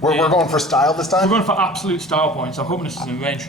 We're going for style this time? We're going for absolute style points. I'm hoping this is in range.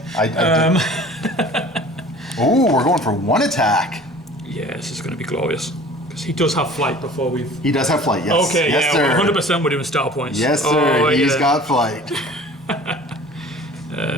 Ooh, we're going for 1 attack. Yeah, this is going to be glorious. Because he does have flight before we've... He does have flight, yes. Okay, yes, yeah, sir. 100% we're doing style points. Yes, sir. He's got flight.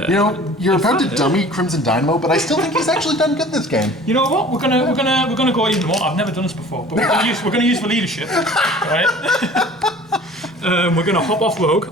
You know, you're about to dummy Crimson Dynamo, but I still think he's actually done good this game. You know what? We're gonna go even more. I've never done this before, but we're gonna use the leadership, right? We're gonna hop off Rogue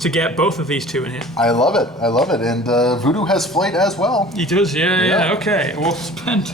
to get both of these two in here. I love it. I love it. And Voodoo has flight as well. He does, yeah. Okay, we'll spend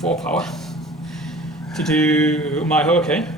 4 power to do my Hurricane.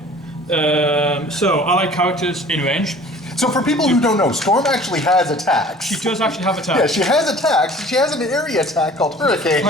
So allied characters in range. So for people who don't know, Storm actually has attacks. She does actually have attacks. Yeah, she has attacks. She has an area attack called Hurricane.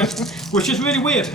Which is really weird.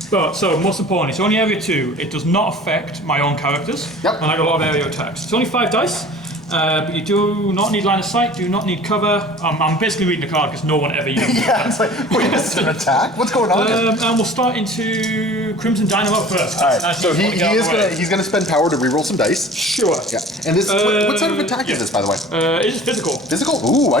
But so most importantly, it's only area 2. It does not affect my own characters. Yep. And I got a lot of area attacks. It's only 5 dice. But you do not need line of sight, do not need cover. I'm basically reading the card because no one ever uses it. Yeah, it's like, wait, this is an attack? What's going on? And we'll start into Crimson Dynamo first. All right, so he's gonna spend power to reroll some dice. Sure. Yeah, and this what sort of attack is this, by the way? It is physical. Physical? Ooh, I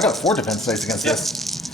got 4 defense dice against this.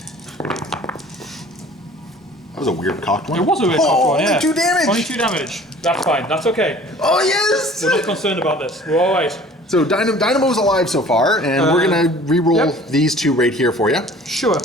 That was a weird cocked one. It was a weird cocked one, yeah. Only 2 damage. Only 2 damage. That's fine. That's okay. Oh yes. We're not concerned about this. We're all right. So Dynamo's alive so far, and we're gonna reroll these 2 right here for you. Sure.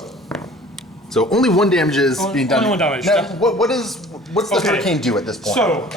So only 1 damage is being done. Only 1 damage. Now, what's the Hurricane do at this point? So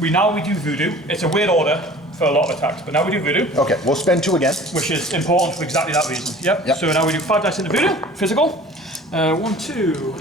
we do Voodoo. It's a weird order for a lot of attacks, but now we do Voodoo. Okay, we'll spend 2 again. Which is important for exactly that reason. Yep. Yep. So now we do 5 dice into Voodoo, physical. 1, 2,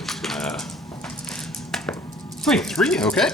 3. 3, okay.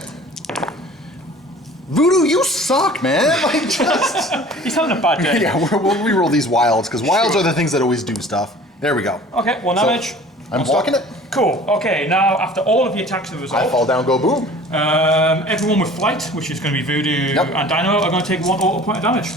Voodoo, you suck, man. Like, just... He's having a bad day. Yeah, we'll reroll these wilds, because wilds are the things that always do stuff. There we go. Okay, 1 damage. I'm blocking it. Cool. Okay, now after all of the attacks are I resolved, fall down, go boom. everyone with flight, which is going to be Voodoo and Dynamo, are going to take 1 auto point of damage.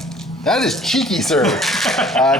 That is cheeky, sir.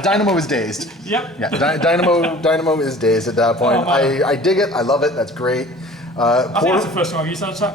Dynamo is dazed. Yep. Yeah, Dynamo is dazed at that point. Oh, I dig it. I love it. That's great. I think that's the first time I've used that attack.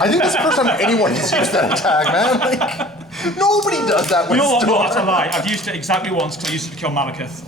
I think that's the first time anyone has used that attack, man. Like, nobody does that with You know what? Storm. No, that's a lie. I've used it exactly once because I used it to kill Malekith,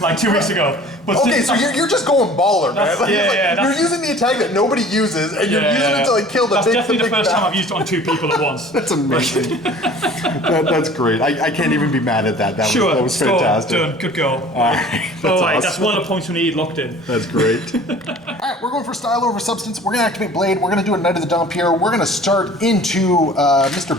like 2 weeks ago. But Okay, so you're just going baller, man. That's- yeah, you're using the attack that nobody uses, and you're using it to like kill the That's big. definitely the big first time bad. I've used it on 2 people at once. That's amazing. That's great. I can't even be mad at that. That Sure, was fantastic. Done. Good girl. Alright, That's one of the points we need locked in. That's great. Alright, we're going for style over substance. We're going to activate Blade. We're going to do a Knight of the Dump here. We're going to start into Mr.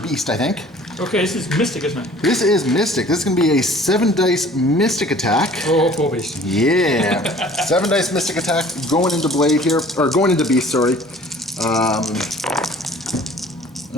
Beast, I think. Okay, this is Mystic, isn't it? This is Mystic. This is going to be a 7 dice Mystic attack. Oh, poor Beast. Yeah. 7 dice Mystic attack going into Blade here. Or going into Beast, sorry.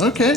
Okay.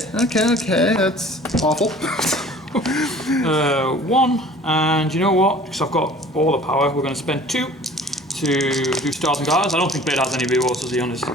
That's awful. 1, and you know what? Because I've got all the power, we're going to spend 2 to do Stars and Garters. I don't think Blade has any rerolls, to be honest.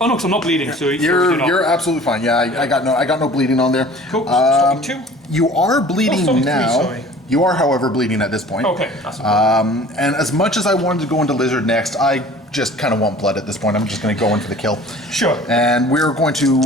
Oh no, because I'm not bleeding, so You're absolutely fine. Yeah, I got no bleeding on there. Cool. Stopping 2. You are bleeding stopping 3, now. sorry. You are, however, bleeding at this point. Okay, that's important. And as much as I wanted to go into Lizard next, I just kind of want blood at this point. I'm just going to go in for the kill. Sure. And we're going to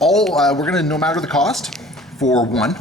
no matter the cost for 1,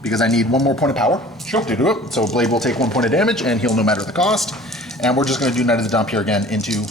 because I need 1 more point of power. Sure. To do it. So Blade will take 1 point of damage, and he'll no matter the cost. And we're just going to do Knight of the Dump here again into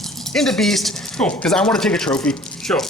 Beast. Cool. Because I want to take a trophy. Sure.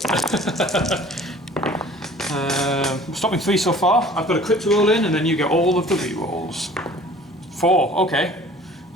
We're stopping 3 so far. I've got a crit to roll in, and then you get all of the rerolls. 4, okay.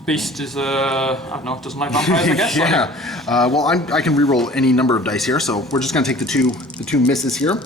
Beast is, I don't know, doesn't like vampires, I guess. Yeah. Well, I can reroll any number of dice here, so we're just going to take the two misses here.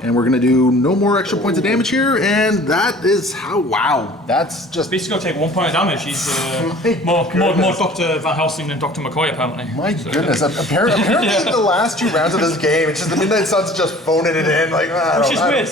And we're going to do no more extra points of damage here, and that is how, wow. That's just... Beast is going to take 1 point of damage. He's more Dr. Van Helsing than Dr. McCoy, apparently. My goodness. Apparently the last 2 rounds of this game, it's just the Midnight Suns just phoning it in. Like, Which is weird.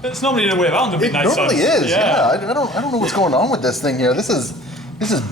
That's normally the way around the It Midnight Suns. normally is, yeah. I don't know what's going on with this thing here. This is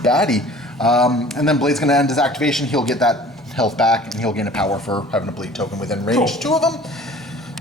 baddie. And then Blade's going to end his activation. He'll get that health back, and he'll gain a power for having a bleed token within range. Cool. 2 of them.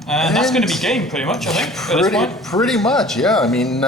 And that's going to be game, pretty much, I think, at this point. Pretty much, yeah. I mean,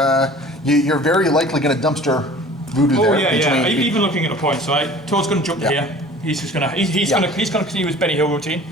you're very likely going to dumpster Voodoo there. Oh yeah. Even looking at the points, right? Toad's going to jump here. He's just going to he's going to continue his Benny Hill routine,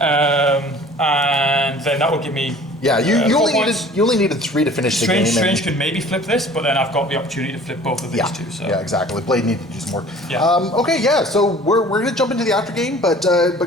and then that will give me. Yeah, you only needed 3 to finish the game. Strange can maybe flip this, but then I've got the opportunity to flip both of these two. So. Yeah, exactly. Blade needed to do some work. Yeah. Okay, yeah. So we're gonna jump into the after game, but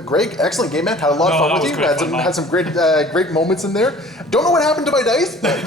Greg, excellent game, man. Had a lot of fun with you. Had some great moments in there. Don't know what happened to my dice, but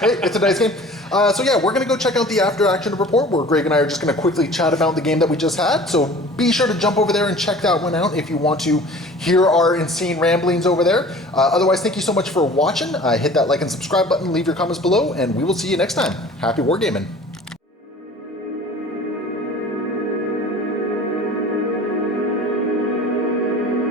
hey, it's a dice game. So yeah, we're gonna go check out the after action report where Greg and I are just gonna quickly chat about the game that we just had. So be sure to jump over there and check that one out if you want to hear our insane ramblings over there. Otherwise, thank you so much for watching. Hit that like and subscribe button, leave your comments below, and we will see you next time. Happy wargaming.